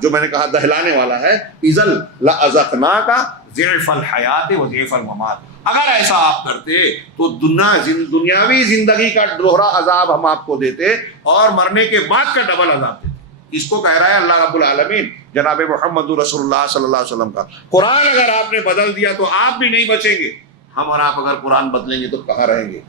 جو میں نے کہا دہلانے والا ہے، اِذًا لَأَذَقْنَاكَ ضِعْفَ الْحَيَاةِ وَضِعْفَ الْمَمَاتِ، اگر ایسا آپ کرتے تو دنیاوی زندگی کا دوہرا عذاب ہم آپ کو دیتے اور مرنے کے بعد کا ڈبل عذاب دیتے۔ اس کو کہہ رہا ہے اللہ رب العالمین جناب محمد رسول اللہ صلی اللہ علیہ وسلم کا۔ قرآن اگر آپ نے بدل دیا تو آپ بھی نہیں بچیں گے، ہم اور آپ اگر قرآن بدلیں گے تو کہاں رہیں گے؟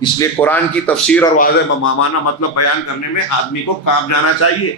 اس لیے قرآن کی تفسیر اور واضح معنی مطلب بیان کرنے میں آدمی کو کام جانا چاہیے۔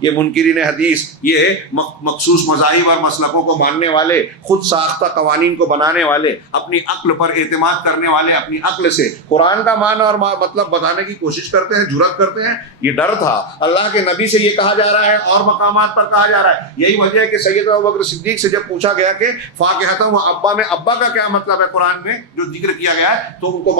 یہ منکرین حدیث، یہ مخصوص مذاہب اور مسلکوں کو ماننے والے، خود ساختہ قوانین کو بنانے والے، اپنی عقل پر اعتماد کرنے والے، اپنی عقل سے قرآن کا معنی اور مطلب بتانے کی کوشش کرتے ہیں، جرأت کرتے ہیں۔ یہ ڈر تھا، اللہ کے نبی سے یہ کہا جا رہا ہے اور مقامات پر کہا جا رہا ہے۔ یہی وجہ ہے کہ سیدنا ابوبکر صدیق سے جب پوچھا گیا کہ فاکہۃ و ابا میں ابا کا کیا مطلب ہے قرآن میں جو ذکر کیا گیا ہے، تو ان کو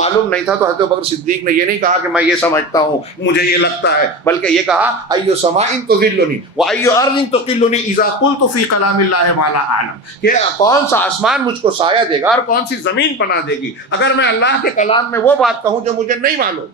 معلوم نہیں تھا۔ تو حضرت ابوبکر صدیق نے یہ نہیں کہا کہ میں یہ سمجھتا ہوں، مجھے یہ لگتا ہے، بلکہ یہ کہا ایو سماء تظلنی وایو ارض تقلنی اذا قلت فی کلام اللہ ما لا اعلم، کہ کون سا آسمان مجھ کو سایہ دے گا اور کون سی زمین پناہ دے گی اگر میں اللہ کے کلام میں وہ بات کہوں جو مجھے نہیں معلوم۔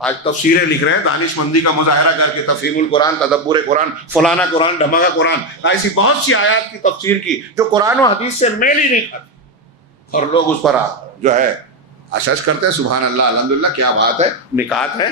آج تفسیریں لکھ رہے ہیں دانش مندی کا مظاہرہ کر کے، تفہیم القرآن، تدبر قرآن، فلانا قرآن، ڈھماکا قرآن، ایسی بہت سی آیات کی تفسیر کی جو قرآن و حدیث سے میل ہی نہیں کھاتی، اور لوگ اس پر جو ہے اشش کرتے ہیں۔ سبحان اللہ، الحمدللہ، کیا بات ہے، نکات ہے۔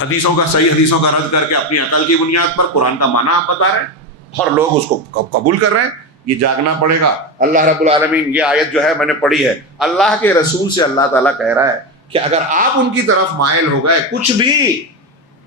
حدیثوں کا، صحیح حدیثوں کا رد کر کے اپنی عقل کی بنیاد پر قرآن کا معنی آپ بتا رہے ہیں اور لوگ اس کو قبول کر رہے ہیں۔ یہ جاگنا پڑے گا۔ اللہ رب العالمین، یہ آیت جو ہے میں نے پڑھی ہے، اللہ کے رسول سے اللہ تعالیٰ کہہ رہا ہے کہ اگر آپ ان کی طرف مائل ہو گئے، کچھ بھی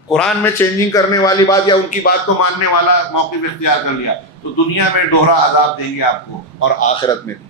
قرآن میں چینجنگ کرنے والی بات یا ان کی بات کو ماننے والا موقف اختیار کر لیا، تو دنیا میں دوہرا عذاب دیں گے آپ کو اور آخرت میں بھی۔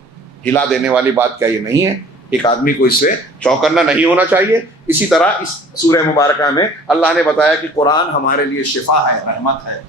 ہلا دینے والی بات کیا یہ نہیں ہے؟ ایک آدمی کو اس سے چوکنا نہیں ہونا چاہیے۔ اسی طرح اس سورہ مبارکہ میں اللہ نے بتایا کہ قرآن ہمارے لیے شفا ہے، رحمت ہے،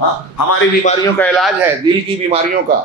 ہاں ہماری بیماریوں کا علاج ہے، دل کی بیماریوں کا،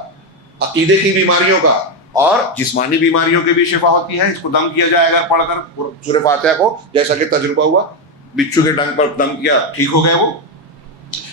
عقیدے کی بیماریوں کا، اور جسمانی بیماریوں کی بھی شفا ہوتی ہے۔ اس کو دم کیا جائے اگر پڑھ کر سورہ فاتحہ کو، جیسا کہ تجربہ ہوا، بچھو کے ڈنگ پر دم کیا، ٹھیک ہو گئے، وہ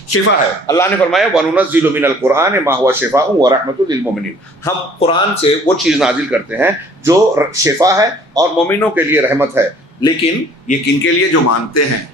شفا ہے۔ اللہ نے فرمایا وَنُنَزِّلُ مِنَ الْقُرْآنِ مَا هُوَ شِفَاءٌ وَرَحْمَةٌ لِّلْمُؤْمِنِينَ، ہم قرآن سے وہ چیز نازل کرتے ہیں جو شفا ہے اور مومنوں کے لیے رحمت ہے، لیکن یہ کن کے لیے؟ جو مانتے ہیں،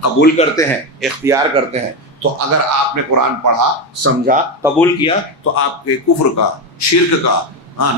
قبول کرتے ہیں، اختیار کرتے ہیں۔ تو اگر آپ نے قرآن پڑھا، سمجھا، قبول کیا تو آپ کے کفر کا، شرک کا،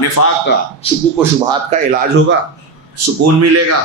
نفاق کا، شکوک و شبہات کا علاج ہوگا، سکون ملے گا۔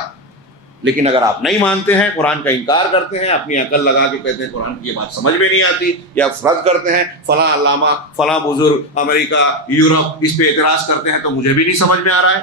لیکن اگر آپ نہیں مانتے ہیں، قرآن کا انکار کرتے ہیں، اپنی عقل لگا کے کہتے ہیں قرآن کی یہ بات سمجھ میں نہیں آتی، یا فرض کرتے ہیں فلاں علامہ، فلاں بزرگ امریکہ، یورپ اس پہ اعتراض کرتے ہیں تو مجھے بھی نہیں سمجھ میں آ رہا ہے،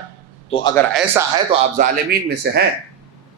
تو اگر ایسا ہے تو آپ ظالمین میں سے ہیں۔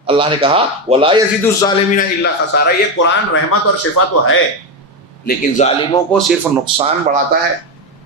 اللہ نے کہا وَلَا يَزِيدُ الظَّالِمِينَ إِلَّا خَسَارًا، یہ قرآن رحمت اور شفا تو ہے لیکن ظالموں کو صرف نقصان بڑھاتا ہے،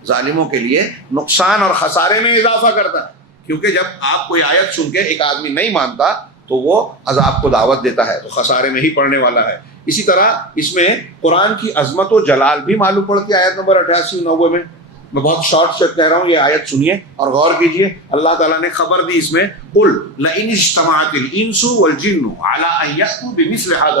ظالموں کے لیے نقصان اور خسارے میں اضافہ کرتا ہے، کیونکہ جب آپ کوئی آیت سن کے ایک آدمی نہیں مانتا تو وہ عذاب کو دعوت دیتا ہے، تو خسارے میں ہی پڑنے والا ہے۔ اسی طرح اس میں قرآن کی عظمت و جلال بھی معلوم پڑتی ہے۔ آیت نمبر 88-90 میں بہت شارٹ سے کہہ رہا ہوں، یہ آیت سنیے اور غور کیجئے۔ اللہ تعالیٰ نے خبر دی اس میں، قُلْ لَئِنِ اجْتَمَعَتِ الْإِنسُ وَالْجِنُّ عَلَىٰ أَن يَأْتُوا بِمِثْلِ هَٰذَا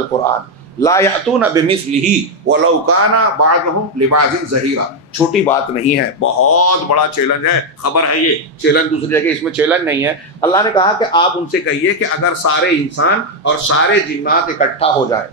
الْقُرْآنِ لَا يَأْتُونَ بِمِثْلِهِ وَلَوْ كَانَ بَعْضُهُمْ لِبَعْضٍ ظَهِيرًا، چھوٹی بات نہیں ہے، بہت بڑا چیلنج ہے، خبر ہے یہ چیلنج، دوسری جگہ اس میں چیلنج نہیں ہے۔ اللہ نے کہا کہ آپ ان سے کہیے کہ اگر سارے انسان اور سارے جنات اکٹھا ہو جائیں،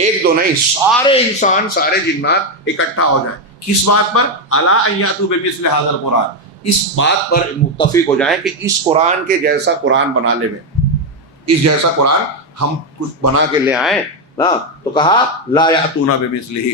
ایک دو نہیں، سارے انسان سارے جنات اکٹھا ہو جائیں، کس بات پر؟ الا ان یاتوا بمثل هذا القرآن، اس بات پر متفق ہو جائیں کہ اس قرآن کے جیسا قرآن بنا لے، اس جیسا قرآن ہم کچھ بنا کے لے آئیں نا، تو کہا لا یاتون بمثلہ،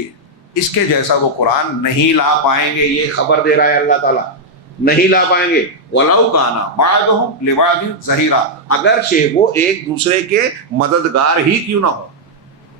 اس کے جیسا وہ قرآن نہیں لا پائیں گے، یہ خبر دے رہا ہے اللہ تعالیٰ، نہیں لا پائیں گے۔ وَلَوْ كَانَ بَعْضُهُمْ لِبَعْضٍ ظَهِيرًا، اگرچہ وہ ایک دوسرے کے مددگار ہی کیوں نہ ہو۔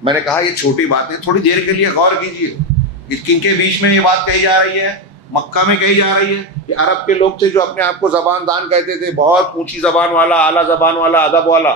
میں نے کہا یہ چھوٹی بات ہے، تھوڑی دیر کے لیے غور کیجیے، کن کے بیچ میں یہ بات کہی جا رہی ہے؟ مکہ میں کہی جا رہی ہے۔ کہ عرب کے لوگ تھے جو اپنے آپ کو زبان دان کہتے تھے، بہت اونچی زبان والا، اعلیٰ زبان والا، ادب والا،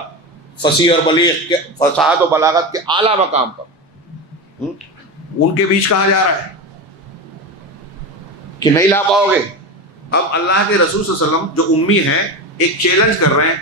فصیح اور بلیغ کے فصاحت و بلاغت کے اعلیٰ مقام پر، ان کے بیچ کہا جا رہا ہے کہ نہیں لا پاؤ گے۔ اب اللہ کے رسول صلی اللہ علیہ وسلم جو امی ہیں ایک چیلنج کر رہے ہیں،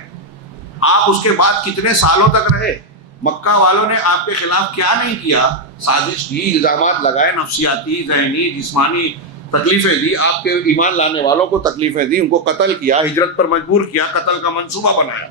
آپ اس کے بعد کتنے سالوں تک رہے، مکہ والوں نے آپ کے خلاف کیا نہیں کیا، سازش کی، الزامات لگائے، نفسیاتی، ذہنی، جسمانی تکلیفیں دی، آپ کے ایمان لانے والوں کو تکلیفیں دی، ان کو قتل کیا، ہجرت پر مجبور کیا، قتل کا منصوبہ بنایا،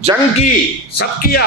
جنگ کی، سب کیا،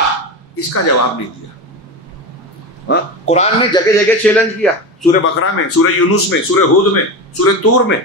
اس کا جواب نہیں دیا۔ قرآن نے جگہ جگہ چیلنج کیا، سورہ بقرہ میں، سورہ یونس میں، سورہ ہود میں، سورہ طور میں،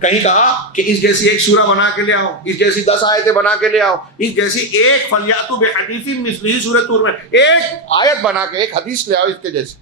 کہیں کہا کہ اس جیسی ایک سورہ بنا کے لے آؤ، اس جیسی 10 آیتیں بنا کے لے آؤ، اس جیسی ایک فلیاتو بحدیث مثلہ، سورہ طور میں ایک آیت بنا کے ایک حدیث لے آؤ اس کے جیسی۔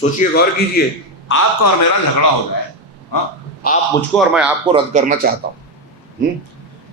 سوچئے، غور کیجئے، آپ کا اور میرا جھگڑا ہو جائے، آپ مجھ کو اور میں آپ کو رد کرنا چاہتا ہوں،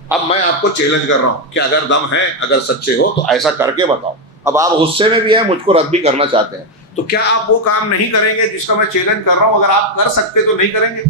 اب میں آپ کو چیلنج کر رہا ہوں کہ اگر دم ہے، اگر سچے ہو تو ایسا کر کے بتاؤ۔ اب آپ غصے میں بھی ہیں، مجھ کو رد بھی کرنا چاہتے ہیں، تو کیا آپ وہ کام نہیں کریں گے جس کا میں چیلنج کر رہا ہوں؟ اگر آپ کر سکتے تو نہیں کریں گے؟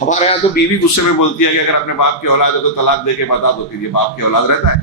ہمارے یہاں تو بیوی غصے میں بولتی ہے کہ اگر اپنے باپ کی اولاد ہے تو طلاق دے کے بتا دو کہ یہ باپ کی اولاد رہتا ہے،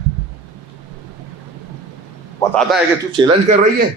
بتاتا ہے کہ تو چیلنج کر رہی ہے،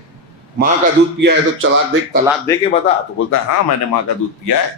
ماں کا دودھ پیا ہے تو طلاق دے کے بتا، تو بولتا ہے ہاں میں نے ماں کا دودھ پیا ہے۔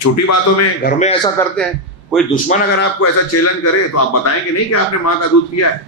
چھوٹی باتوں میں گھر میں ایسا کرتے ہیں، کوئی دشمن اگر آپ کو ایسا چیلنج کرے تو آپ بتائیں گے نہیں کہ آپ نے ماں کا دودھ پیا ہے؟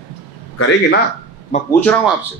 کرے گے نا؟ میں پوچھ رہا ہوں آپ سے۔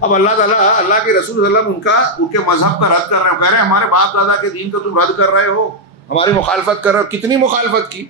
اب اللہ تعالیٰ، اللہ کے رسول صلی اللہ علیہ وسلم ان کے مذہب کا رد کر رہے ہیں، کہہ رہے ہیں ہمارے باپ دادا کے دین کو تم رد کر رہے ہو، ہماری مخالفت کر رہے ہو۔ کتنی مخالفت کی؟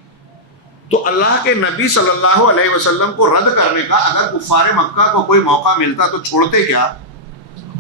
تو اللہ کے نبی صلی اللہ علیہ وسلم کو رد کرنے کا اگر کفار مکہ کو کوئی موقع ملتا تو چھوڑتے کیا؟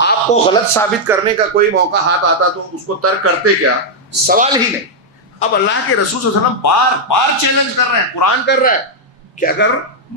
آپ کو غلط ثابت کرنے کا کوئی موقع ہاتھ آتا تو اس کو ترک کرتے کیا؟ سوال ہی نہیں۔ اب اللہ کے رسول صلی اللہ علیہ وسلم بار بار چیلنج کر رہے ہیں، قرآن کر رہا ہے کہ اگر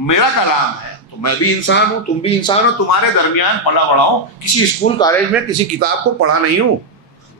میرا کلام ہے تو میں بھی انسان ہوں، تم بھی انسان ہو، تمہارے درمیان پلا بڑا ہوں، کسی اسکول کالج میں کسی کتاب کو پڑھا نہیں ہوں۔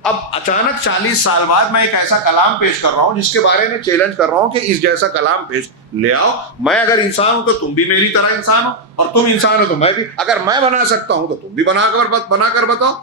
اب اچانک 40 سال بعد میں ایک ایسا کلام پیش کر رہا ہوں جس کے بارے میں چیلنج کر رہا ہوں کہ اس جیسا کلام پیش لے آؤ۔ میں اگر انسان ہوں تو تم بھی میری طرح انسان ہو، اور تم انسان ہو تو میں بھی، اگر میں بنا سکتا ہوں تو تم بھی بنا کر بتاؤ۔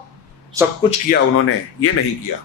سب کچھ کیا انہوں نے، یہ نہیں کیا۔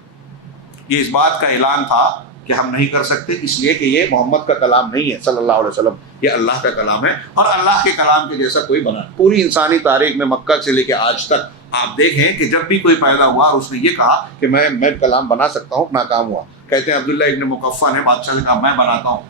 یہ اس بات کا اعلان تھا کہ ہم نہیں کر سکتے، اس لیے کہ یہ محمد کا کلام نہیں ہے صلی اللہ علیہ وسلم، یہ اللہ کا کلام ہے، اور اللہ کے کلام کے جیسا کوئی بنا نہیں۔ پوری انسانی تاریخ میں مکہ سے لے کے آج تک آپ دیکھیں کہ جب بھی کوئی پیدا ہوا اور اس نے یہ کہا کہ میں کلام بنا سکتا ہوں، ناکام ہوا۔ کہتے ہیں عبداللہ ابن مقفع نے بادشاہ نے کہا میں بناتا ہوں،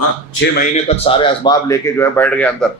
ہاں 6 مہینے تک سارے اسباب لے کے جو ہے بیٹھ گیا اندر،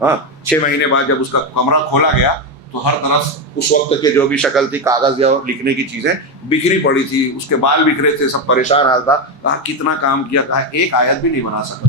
ہاں 6 مہینے بعد جب اس کا کمرہ کھولا گیا تو ہر طرف اس وقت کے جو بھی شکل تھی، کاغذ یا لکھنے کی چیزیں بکھری پڑی تھی، اس کے بال بکھرے تھے، سب پریشان حال تھا۔ کہا کتنا کام کیا، کہا ایک آیت بھی نہیں بنا سکا۔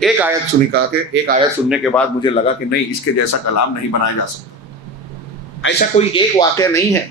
ایک آیت سنی، کہا کہ ایک آیت سننے کے بعد مجھے لگا کہ نہیں، اس کے جیسا کلام نہیں بنایا جا سکتا۔ ایسا کوئی ایک واقعہ نہیں ہے۔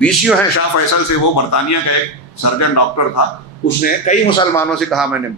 ویسیو ہے شاہ فیصل سے، وہ برطانیہ کا ایک سرجن ڈاکٹر تھا، اس نے کئی مسلمانوں سے کہا، میں نے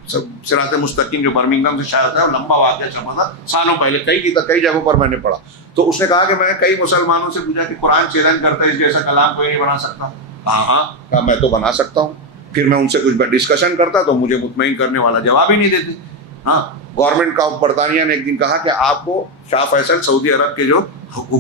صراط مستقیم جو برمنگھم سے شائع ہوتا ہے، وہ لمبا واقعہ چھپا تھا سالوں پہلے، کئی جگہوں پر میں نے پڑھا، تو اس نے کہا کہ میں کئی مسلمانوں سے پوچھا کہ قرآن چیلنج کرتا ہے اس جیسا کلام کوئی نہیں بنا سکتا؟ ہاں کہا میں تو بنا سکتا ہوں۔ پھر میں ان سے کچھ ڈسکشن کرتا تو مجھے مطمئن کرنے والا جواب ہی نہیں دیتے۔ ہاں گورنمنٹ کا برطانیہ نے ایک دن کہا کہ آپ کو شاہ فیصل سعودی عرب کے جو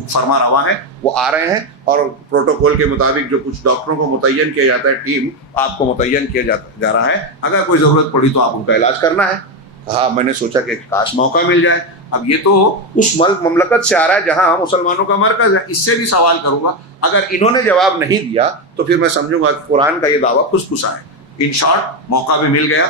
فرما روا ہیں وہ آ رہے ہیں، اور پروٹوکول کے مطابق جو کچھ ڈاکٹروں کو متعین کیا جاتا ہے، ٹیم آپ کو متعین کیا جا رہا ہے، اگر کوئی ضرورت پڑی تو آپ ان کا علاج کرنا ہے۔ کہا میں نے سوچا کہ کاش موقع مل جائے، اب یہ تو اس مملکت سے آ رہا ہے جہاں مسلمانوں کا مرکز ہے، اس سے بھی سوال کروں گا، اگر انہوں نے جواب نہیں دیا تو پھر میں سمجھوں گا کہ قرآن کا یہ دعویٰ خود ہے۔ ان شارٹ موقع بھی مل گیا،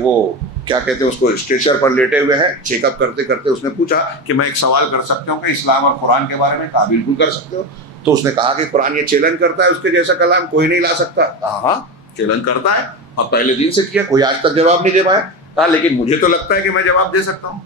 وہ کیا کہتے ہیں اس کو، اسٹریچر پر لیٹے ہوئے ہیں، چیک اپ کرتے کرتے اس نے پوچھا کہ میں ایک سوال کر سکتا ہوں کہ اسلام اور قرآن کے بارے میں؟ کہا بالکل کر سکتے ہو۔ تو اس نے کہا کہ قرآن یہ چیلنج کرتا ہے اس کے جیسا کلام کوئی نہیں لا سکتا؟ کہا ہاں چیلنج کرتا ہے، اور پہلے دن سے کیا، کوئی آج تک جواب نہیں دے پایا۔ کہا لیکن مجھے تو لگتا ہے کہ میں جواب دے سکتا ہوں۔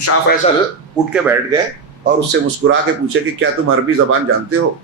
شاہ فیصل اٹھ کے بیٹھ گئے اور اس سے مسکرا کے پوچھے کہ کیا تم عربی زبان جانتے ہو؟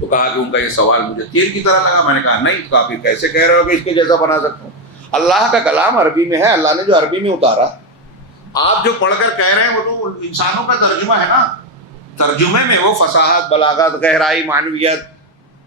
تو کہا کہ ان کا یہ سوال مجھے تیر کی طرح لگا۔ میں نے کہا نہیں، تو آپ یہ کیسے کہہ رہے ہو کہ اس کے جیسا بنا سکتا ہوں؟ اللہ کا کلام عربی میں ہے، اللہ نے جو عربی میں اتارا، آپ جو پڑھ کر کہہ رہے ہیں وہ تو انسانوں کا ترجمہ ہے نا۔ ترجمے میں وہ فصاحت، بلاغت، گہرائی، معنویت،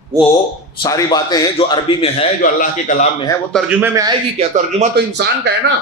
وہ ساری باتیں ہیں جو عربی میں ہے، جو اللہ کے کلام میں ہے، وہ ترجمے میں آئے گی کیا؟ ترجمہ تو انسان کا ہے نا۔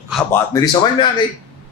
کہا بات میری سمجھ میں آ گئی۔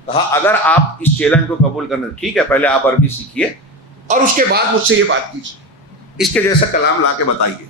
کہا اگر آپ اس چیلنج کو قبول کرنا، ٹھیک ہے پہلے آپ عربی سیکھیے اور اس کے بعد مجھ سے یہ بات کیجیے، اس کے جیسا کلام لا کے بتائیے،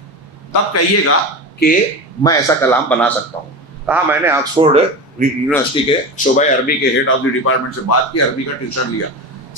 تب کہیے گا کہ میں ایسا کلام بنا سکتا ہوں۔ کہا میں نے آکسفورڈ یونیورسٹی کے شعبہ عربی کے ہیڈ آف دی ڈپارٹمنٹ سے بات کی، عربی کا ٹیوشن لیا،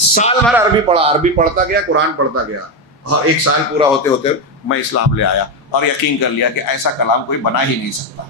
سال بھر عربی پڑھا، عربی پڑھتا گیا، قرآن پڑھتا گیا، اور 1 سال پورا ہوتے ہوتے میں اسلام لے آیا اور یقین کر لیا کہ ایسا کلام کوئی بنا ہی نہیں سکتا۔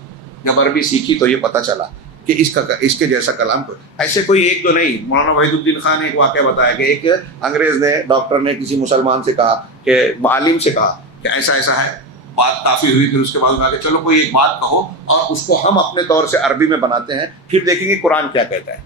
جب عربی سیکھی تو یہ پتہ چلا کہ اس کے جیسا کلام ایسے کوئی ایک تو نہیں۔ مولانا وحید الدین خان نے ایک واقعہ بتایا کہ ایک انگریز نے، ڈاکٹر نے کسی مسلمان سے کہا کہ عالم سے کہا کہ ایسا ایسا ہے، بات کافی ہوئی، پھر اس کے بعد کہا کہ چلو کوئی ایک بات کہو اور اس کو ہم اپنے طور سے عربی میں بناتے ہیں، پھر دیکھیں گے قرآن کیا کہتا ہے۔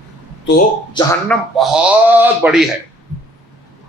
تو جہنم بہت بڑی ہے،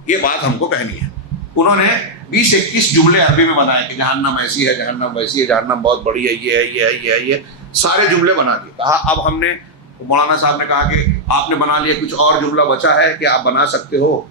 یہ بات ہم کو کہنی ہے۔ انہوں نے 20-21 جملے عربی میں بنائے کہ جہنم ایسی ہے، جہنم ویسی ہے، جہنم بہت بڑی ہے، یہ ہے، یہ ہے، یہ ہے، یہ سارے جملے بنا دیے۔ کہا اب ہم نے، مولانا صاحب نے کہا کہ آپ نے بنا لیا، کچھ اور جملہ بچا ہے کہ آپ بنا سکتے ہو؟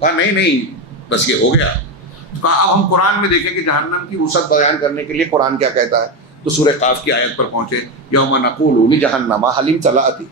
کہا نہیں بس یہ ہو گیا۔ کہا اب ہم قرآن میں دیکھیں کہ جہنم کی وسعت بیان کرنے کے لیے قرآن کیا کہتا ہے۔ تو سورہ قاف کی آیت پر پہنچے، یوم نقول لجہنم حل امتلأت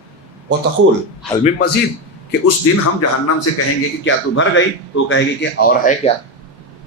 وتقول حل من مزید، کہ اس دن ہم جہنم سے کہیں گے کہ کیا تو بھر گئی؟ تو وہ کہے گی کہ اور ہے کیا،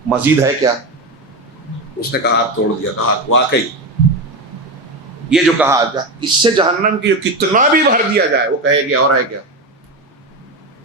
مزید ہے کیا؟ اس نے کہا توڑ دیا، کہا واقعی یہ جو کہا اس سے جہنم کی کتنا بھی بھر دیا جائے، وہ کہے گی اور ہے کیا۔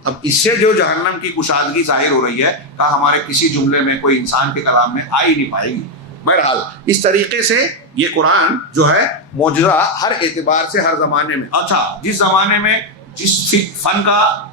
اب اس سے جو جہنم کی کشادگی ظاہر ہو رہی ہے، کہا ہمارے کسی جملے میں، کوئی انسان کے کلام میں آ ہی نہیں پائے گی۔ بہرحال اس طریقے سے یہ قرآن جو ہے معجزہ ہر اعتبار سے ہر زمانے میں۔ اچھا، جس زمانے میں جس فن کا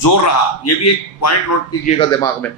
زور رہا، یہ بھی ایک پوائنٹ نوٹ کیجئے گا دماغ میں،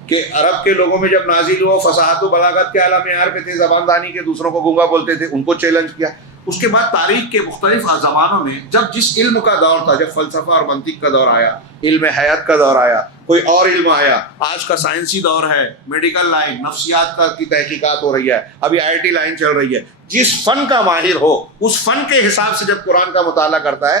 کہ عرب کے لوگوں میں جب نازل ہوا، فصاحت و بلاغت کے اعلیٰ معیار پہ تھے، زبان دانی کے، دوسروں کو گونگا بولتے تھے، ان کو چیلنج کیا۔ اس کے بعد تاریخ کے مختلف زمانوں میں جب جس علم کا دور تھا، جب فلسفہ اور منطق کا دور آیا، علم حیات کا دور آیا، کوئی اور علم آیا، آج کا سائنسی دور ہے، میڈیکل لائن، نفسیات کی تحقیقات ہو رہی ہے، ابھی IIT لائن چل رہی ہے، جس فن کا ماہر ہو اس فن کے حساب سے جب قرآن کا مطالعہ کرتا ہے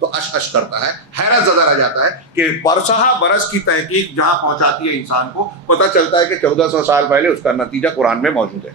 تو اش کرتا ہے، حیرت زدہ رہ جاتا ہے کہ برسہ برس کی تحقیق جہاں پہنچاتی ہے انسان کو، پتہ چلتا ہے کہ 1400 سال پہلے اس کا نتیجہ قرآن میں موجود ہے۔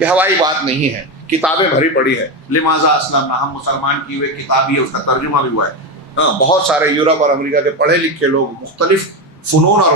یہ ہوائی بات نہیں ہے، کتابیں بھری پڑی ہے۔ لماذا اسلمنا، ہم مسلمان کی ہوئے کتاب ہی ہے، اس کا ترجمہ بھی ہوا ہے۔ بہت سارے یورپ اور امریکہ کے پڑھے لکھے لوگ، مختلف فنون اور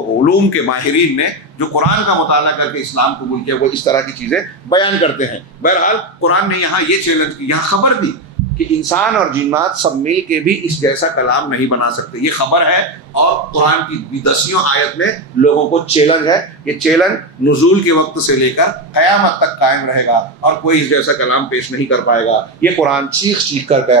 علوم کے ماہرین نے جو قرآن کا مطالعہ کر کے اسلام قبول کیا وہ اس طرح کی چیزیں بیان کرتے ہیں۔ بہرحال قرآن نے یہاں یہ چیلنج کی، یہاں خبر دی کہ انسان اور جنات سب مل کے بھی اس جیسا کلام نہیں بنا سکتے، یہ خبر ہے، اور قرآن کی 10ویں آیت میں لوگوں کو چیلنج ہے۔ یہ چیلنج نزول کے وقت سے لے کر قیامت تک قائم رہے گا اور کوئی اس جیسا کلام پیش نہیں کر پائے گا۔ یہ قرآن چیخ چیخ کر کہہ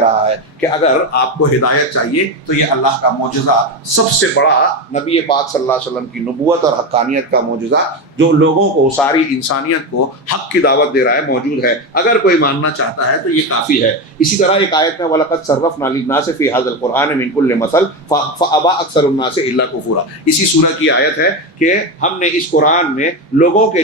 رہا ہے کہ اگر آپ کو ہدایت چاہیے تو یہ اللہ کا معجزہ، سب سے بڑا نبی پاک صلی اللہ علیہ وسلم کی نبوت اور حقانیت کا معجزہ جو لوگوں کو، ساری انسانیت کو حق کی دعوت دے رہا ہے، موجود ہے۔ اگر کوئی ماننا چاہتا ہے تو یہ کافی ہے۔ اسی طرح ایک آیت میں وَلَقَدْ صَرَّفْنَا لِلنَّاسِ فِي هَذَا الْقُرْآنِ مِنْ كُلِّ مَثَلٍ فَأَبَىٰ أَكْثَرُ النَّاسِ إِلَّا كُفُورًا۔ اسی سورہ کی آیت ہے کہ ہم نے اس قرآن میں لوگوں کے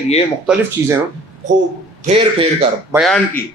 لیے مختلف چیزیں خوب پھیر پھیر کر بیان کی،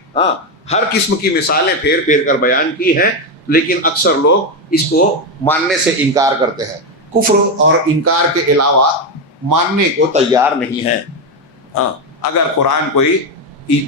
ہر قسم کی مثالیں پھیر پھیر کر بیان کی ہیں، لیکن اکثر لوگ اس کو ماننے سے انکار کرتے ہیں، کفر اور انکار کے علاوہ ماننے کو تیار نہیں ہے۔ اگر قرآن کوئی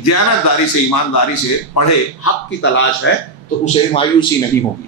دیانتداری سے، ایمانداری سے پڑھے، حق کی تلاش ہے تو اسے مایوسی نہیں ہوگی۔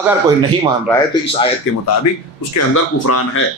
اگر کوئی نہیں مان رہا ہے تو اس آیت کے مطابق اس کے اندر کفران ہے۔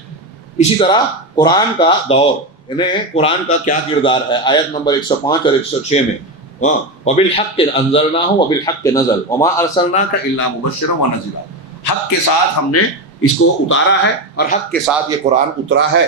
اسی طرح قرآن کا دور، یعنی قرآن کا کیا کردار ہے، آیت نمبر 105 اور 106 میں وَبِالْحَقِّ أَنزَلْنَاهُ وَبِالْحَقِّ نَزَلَ وَمَا أَرْسَلْنَاكَ إِلَّا مُبَشِّرًا وَنَذِيرًا۔ حق کے ساتھ ہم نے اس کو اتارا ہے اور حق کے ساتھ یہ قرآن اترا ہے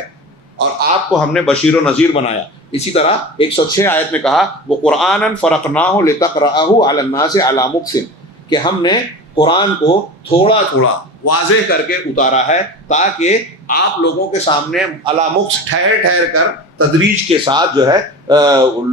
اور آپ کو ہم نے بشیر و نذیر بنایا۔ اسی طرح 106 آیت میں کہا وَقُرْآنًا فَرَقْنَاهُ لِتَقْرَأَهُ عَلَى النَّاسِ عَلَى مُكْثٍ، کہ ہم نے قرآن کو تھوڑا تھوڑا واضح کر کے اتارا ہے تاکہ آپ لوگوں کے سامنے علی مکث، ٹھہر ٹھہر کر تدریج کے ساتھ جو ہے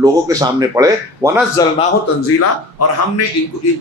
لوگوں کے سامنے پڑھے۔ وَنَزَّلْنَاهُ تَنزِيلًا، اور ہم نے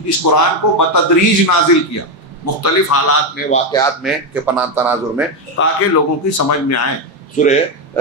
اس قرآن کو بتدریج نازل کیا، مختلف حالات میں، واقعات میں کے تناظر میں، تاکہ لوگوں کی سمجھ میں آئے۔ سورہ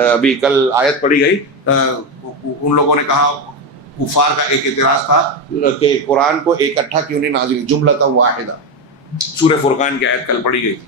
ابھی کل آیت پڑھی گئی، ان لوگوں نے کہا، کفار کا ایک اعتراض تھا کہ قرآن کو اکٹھا کیوں نہیں نازل، جملۃ واحدہ، سورہ فرقان کی آیت کل پڑھی گئی تھی،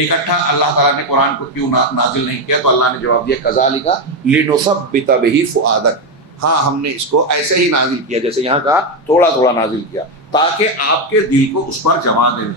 اکٹھا اللہ تعالیٰ نے قرآن کو کیوں نازل نہیں کیا؟ تو اللہ نے جواب دیا کذالک لنثبت بہ فؤادک، ہاں ہم نے اس کو ایسے ہی نازل کیا جیسے یہاں کا تھوڑا تھوڑا نازل کیا، تاکہ آپ کے دل کو اس پر جما دیں۔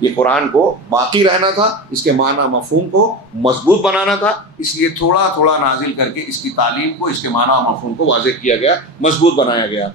یہ قرآن کو باقی رہنا تھا، اس کے معنی مفہوم کو مضبوط بنانا تھا، اس لیے تھوڑا تھوڑا نازل کر کے اس کی تعلیم کو، اس کے معنی و مفہوم کو واضح کیا گیا، مضبوط بنایا گیا۔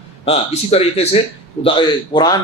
اسی طریقے سے قرآن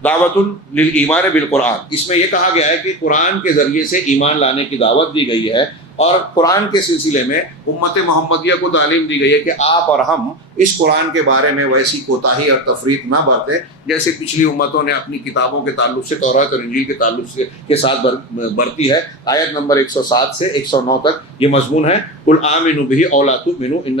دعوت للایمان بالقرآن، اس میں یہ کہا گیا ہے کہ قرآن کے ذریعے سے ایمان لانے کی دعوت دی گئی ہے، اور قرآن کے سلسلے میں امت محمدیہ کو تعلیم دی گئی ہے کہ آپ اور ہم اس قرآن کے بارے میں ویسی کوتاہی اور تفریط نہ برتیں جیسے پچھلی امتوں نے اپنی کتابوں کے تعلق سے، توراۃ اور انجیل کے تعلق سے کے ساتھ برتی ہے۔ آیت نمبر 107 سے 109 تک یہ مضمون ہے، قل آمنوا بہ او لا تؤمنوا ان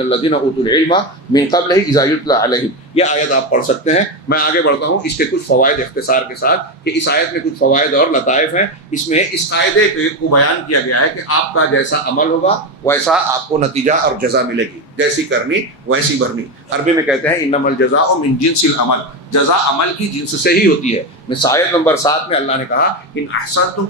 الذین اوتوا العلم من قبلہ اذا یتلی علیہم۔ یہ آیت آپ پڑھ سکتے ہیں۔ میں آگے بڑھتا ہوں اس کے کچھ فوائد اختصار کے ساتھ، کہ اس آیت میں کچھ فوائد اور لطائف ہیں۔ اس میں اس قاعدے کو بیان کیا گیا ہے کہ آپ کا جیسا عمل ہوگا ویسا آپ کو نتیجہ اور جزا ملے گی، جیسی کرنی ویسی بھرنی۔ عربی میں کہتے ہیں انما الجزاء من جنس العمل، جزا عمل کی جنس سے ہی ہوتی ہے۔ آیت نمبر 7 میں اللہ نے کہا ان احسنتم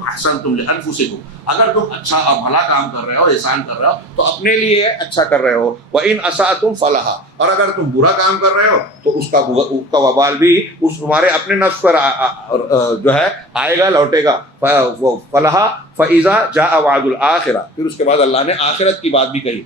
احسنتم لانفسکم، اگر تم اچھا اور بھلا کام کر رہے ہو، احسان کر رہے ہو تو اپنے لیے اچھا کر رہے ہو، وان اسأتم فلھا، اور اگر تم برا کام کر رہے ہو تو اس کا وبال بھی اس تمہارے اپنے نفس پر جو ہے آئے گا، لوٹے گا۔ فلھا فاذا جاء وعد الاخرہ، پھر اس کے بعد اللہ نے آخرت کی بات بھی کہی۔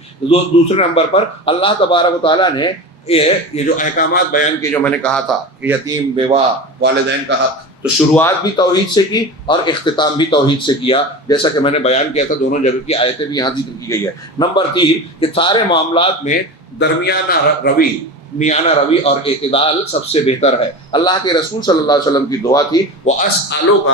دوسرے نمبر پر اللہ تبارک و تعالیٰ نے یہ جو احکامات بیان کیے، جو میں نے کہا تھا کہ یتیم، بیوہ، والدین کا حق، تو شروعات بھی توحید سے کی اور اختتام بھی توحید سے کیا، جیسا کہ میں نے بیان کیا تھا۔ دونوں جگہ کی آیتیں بھی یہاں ذکر کی گئی ہے۔ نمبر 3 کہ سارے معاملات میں درمیانہ روی، میانہ روی اور اعتدال سب سے بہتر ہے۔ اللہ کے رسول صلی اللہ علیہ وسلم کی دعا تھی وَأَسْأَلُكَ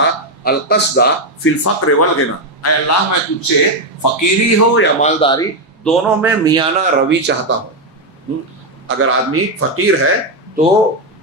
الْقَصْدَ فِي الْفَقْرِ وَالْغِنَى، اے اللہ میں تجھ سے فقیری ہو یا مالداری دونوں میں میانہ روی چاہتا ہوں۔ اگر آدمی فقیر ہے تو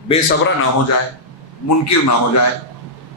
بے صبرہ نہ ہو جائے، منکر نہ ہو جائے،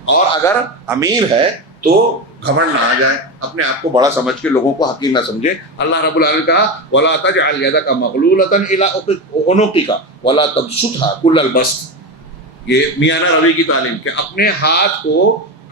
اور اگر امیر ہے تو گھمنڈ نہ آ جائے، اپنے آپ کو بڑا سمجھ کے لوگوں کو حقیر نہ سمجھے۔ اللہ رب العالمین نے کہا وَلَا تَجْعَلْ يَدَكَ مَغْلُولَةً إِلَىٰ عُنُقِكَ وَلَا تَبْسُطْهَا كُلَّ الْبَسْطِ، یہ میانہ روی کی تعلیم، کہ اپنے ہاتھ کو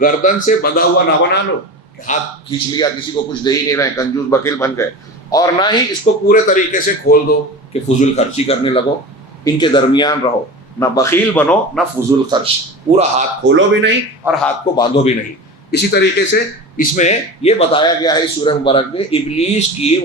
گردن سے بندھا ہوا نہ بنا لو کہ ہاتھ کھینچ لیا، کسی کو کچھ دے ہی نہیں رہے، کنجوس بخیل بن گئے، اور نہ ہی اس کو پورے طریقے سے کھول دو کہ فضول خرچی کرنے لگو۔ ان کے درمیان رہو، نہ بخیل بنو نہ فضول خرچ، پورا ہاتھ کھولو بھی نہیں اور ہاتھ کو باندھو بھی نہیں۔ اسی طریقے سے اس میں یہ بتایا گیا ہے سورہ مبارک میں ابلیس کی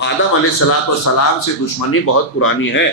آدم علیہ السلام سے دشمنی بہت پرانی ہے،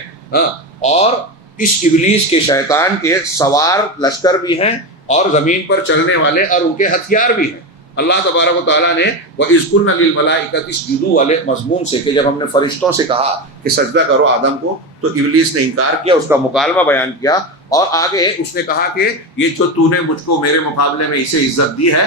اور اس ابلیس کے شیطان کے سوار لشکر بھی ہیں اور زمین پر چلنے والے اور ان کے ہتھیار بھی ہیں۔ اللہ تبارک و تعالیٰ نے وَإِذْ قُلْنَا لِلْمَلَائِكَةِ اسْجُدُوا والے مضمون سے کہ جب ہم نے فرشتوں سے کہا کہ سجدہ کرو آدم کو، تو ابلیس نے انکار کیا، اس کا مکالمہ بیان کیا، اور آگے اس نے کہا کہ یہ جو تو نے مجھ کو میرے مقابلے میں اسے عزت دی ہے،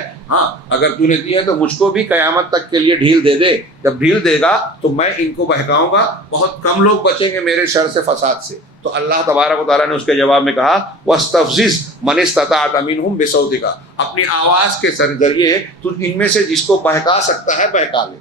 اگر تو نے دی ہے تو مجھ کو بھی قیامت تک کے لیے ڈھیل دے دے، جب ڈھیل دے گا تو میں ان کو بہکاؤں گا، بہت کم لوگ بچیں گے میرے شر سے، فساد سے۔ تو اللہ تبارک و تعالیٰ نے اس کے جواب میں کہا وَاسْتَفْزِزْ مَنِ اسْتَطَعْتَ مِنْهُمْ بِصَوْتِكَ، اپنی آواز کے ذریعے تو ان میں سے جس کو بہکا سکتا ہے بہکا لے۔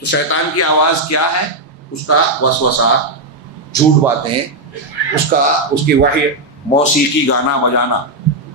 تو شیطان کی آواز کیا ہے؟ اس کا وسوسہ، جھوٹ باتیں، اس کی وحی، موسیقی، گانا بجانا،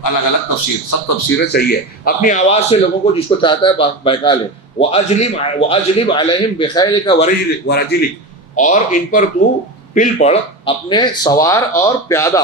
الگ الگ تفسیر، سب تفسیریں صحیح ہے۔ اپنی آواز سے لوگوں کو جس کو چاہتا ہے بہکا لے۔ وَأَجْلِبْ عَلَيْهِمْ بِخَيْلِكَ وَرَجِلِكَ، اور ان پر تو پل پڑ اپنے سوار اور پیادہ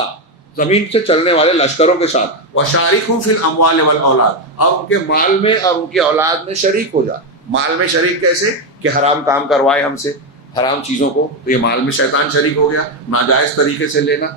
زمین سے چلنے والے لشکروں کے ساتھ، وَشَارِكْهُمْ فِي الْأَمْوَالِ وَالْأَوْلَادِ، اور ان کے مال میں اور ان کی اولاد میں شریک ہو جا۔ مال میں شریک کیسے؟ کہ حرام کام کروائے ہم سے، حرام چیزوں کو، تو یہ مال میں شیطان شریک ہو گیا۔ ناجائز طریقے سے لینا،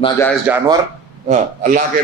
ناجائز جانور، اللہ کے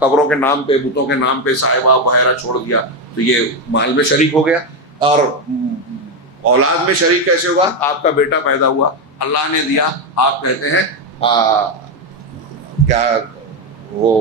قبروں کے نام پہ، بتوں کے نام پہ صاحبہ بحیرہ چھوڑ دیا، تو یہ مال میں شریک ہو گیا۔ اور اولاد میں شریک کیسے ہوا؟ آپ کا بیٹا پیدا ہوا، اللہ نے دیا، آپ کہتے ہیں کیا وہ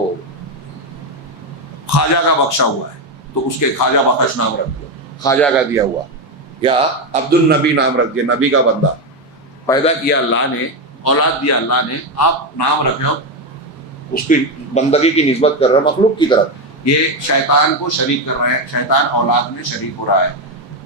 خواجہ کا بخشا ہوا ہے، تو اس کے خواجہ بخش نام رکھ دیا، خواجہ کا دیا ہوا، یا عبد النبی نام رکھ دیا، نبی کا بندہ۔ پیدا کیا اللہ نے، اولاد دیا اللہ نے، آپ نام رکھے ہو، اس کی بندگی کی نسبت کر رہے ہیں مخلوق کی طرف، یہ شیطان کو شریک کر رہے ہیں، شیطان اولاد میں شریک ہو رہا ہے۔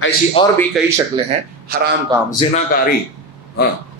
ایسی اور بھی کئی شکلیں ہیں، حرام کام، زنا کاری،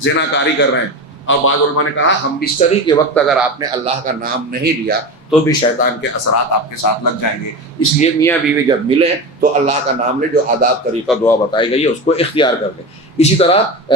زنا کاری کر رہے ہیں۔ اور بعض علماء نے کہا ہم بستری کے وقت اگر آپ نے اللہ کا نام نہیں لیا تو بھی شیطان کے اثرات آپ کے ساتھ لگ جائیں گے، اس لیے میاں بیوی جب ملیں تو اللہ کا نام لیں، جو آداب طریقہ دعا بتائی گئی ہے اس کو اختیار کر لیں۔ اسی طرح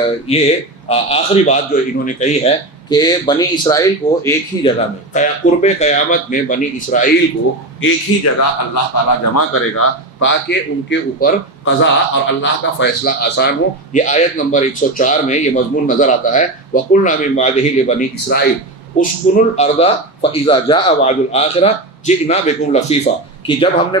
یہ آخری بات جو انہوں نے کہی ہے کہ بنی اسرائیل کو ایک ہی جگہ میں، قرب قیامت میں بنی اسرائیل کو ایک ہی جگہ اللہ تعالیٰ جمع کرے گا تاکہ ان کے اوپر قضا اور اللہ کا فیصلہ آسان ہو۔ یہ آیت نمبر 104 میں یہ مضمون نظر آتا ہے، وَقُلْنَا مِن بَعْدِهِ لِبَنِي إِسْرَائِيلَ اُسْكُنُوا الْأَرْضَ فَإِذَا جَاءَ وَعْدُ الْآخِرَةِ جِئْنَا بِكُمْ لَفِيفًا، کہ جب ہم نے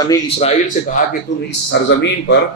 بنی اسرائیل سے کہا کہ تم اس سرزمین پر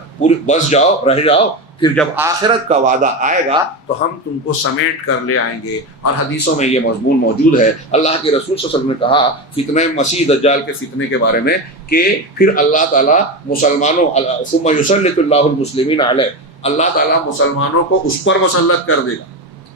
بس جاؤ، رہ جاؤ، پھر جب آخرت کا وعدہ آئے گا تو ہم تم کو سمیٹ کر لے آئیں گے۔ اور حدیثوں میں یہ مضمون موجود ہے، اللہ کے رسول صلی اللہ علیہ وسلم نے کہا فتنہ مسیح دجال کے فتنے کے بارے میں کہ پھر اللہ تعالیٰ مسلمانوں ثم یسلط اللہ المسلمین علیہ، اللہ تعالیٰ مسلمانوں کو اس پر مسلط کر دے گا،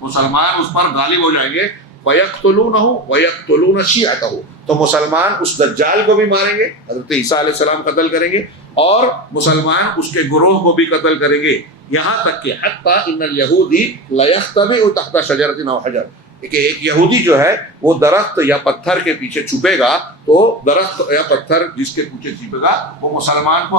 مسلمان اس پر غالب ہو جائیں گے، وَيَقْتُلُونَهُ وَيَقْتُلُونَ شِيعَتَهُ، تو مسلمان اس دجال کو بھی ماریں گے، حضرت عیسیٰ علیہ السلام قتل کریں گے، اور مسلمان اس کے گروہ کو بھی قتل کریں گے، یہاں تک کہ حتی ان الیہودی لیختبئ تحت شجرۃ او حجر، کہ ایک یہودی جو ہے وہ درخت یا پتھر کے پیچھے چھپے گا، تو درخت یا پتھر جس کے پیچھے چھپے گا وہ مسلمان کو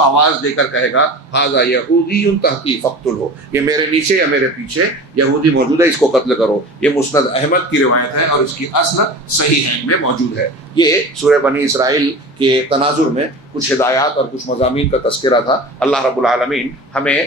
آواز دے کر کہے گا ھذا یہودی تحتی فاقتلہ، یہ میرے نیچے یا میرے پیچھے یہودی موجود ہے، اس کو قتل کرو۔ یہ مسند احمد کی روایت ہے اور اس کی اصل صحیح میں موجود ہے۔ یہ سورہ بنی اسرائیل کے تناظر میں کچھ ہدایات اور کچھ مضامین کا تذکرہ تھا۔ اللہ رب العالمین ہمیں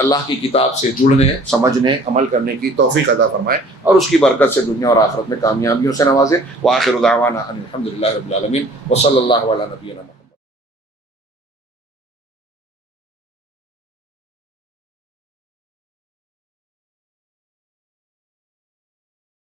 اللہ کی کتاب سے جڑنے، سمجھنے، عمل کرنے کی توفیق عطا فرمائے اور اس کی برکت سے دنیا اور آخرت میں کامیابیوں سے نوازے۔ وآخر دعوانا ان الحمد للہ رب العالمین وصلی اللہ علی نبینا محمد۔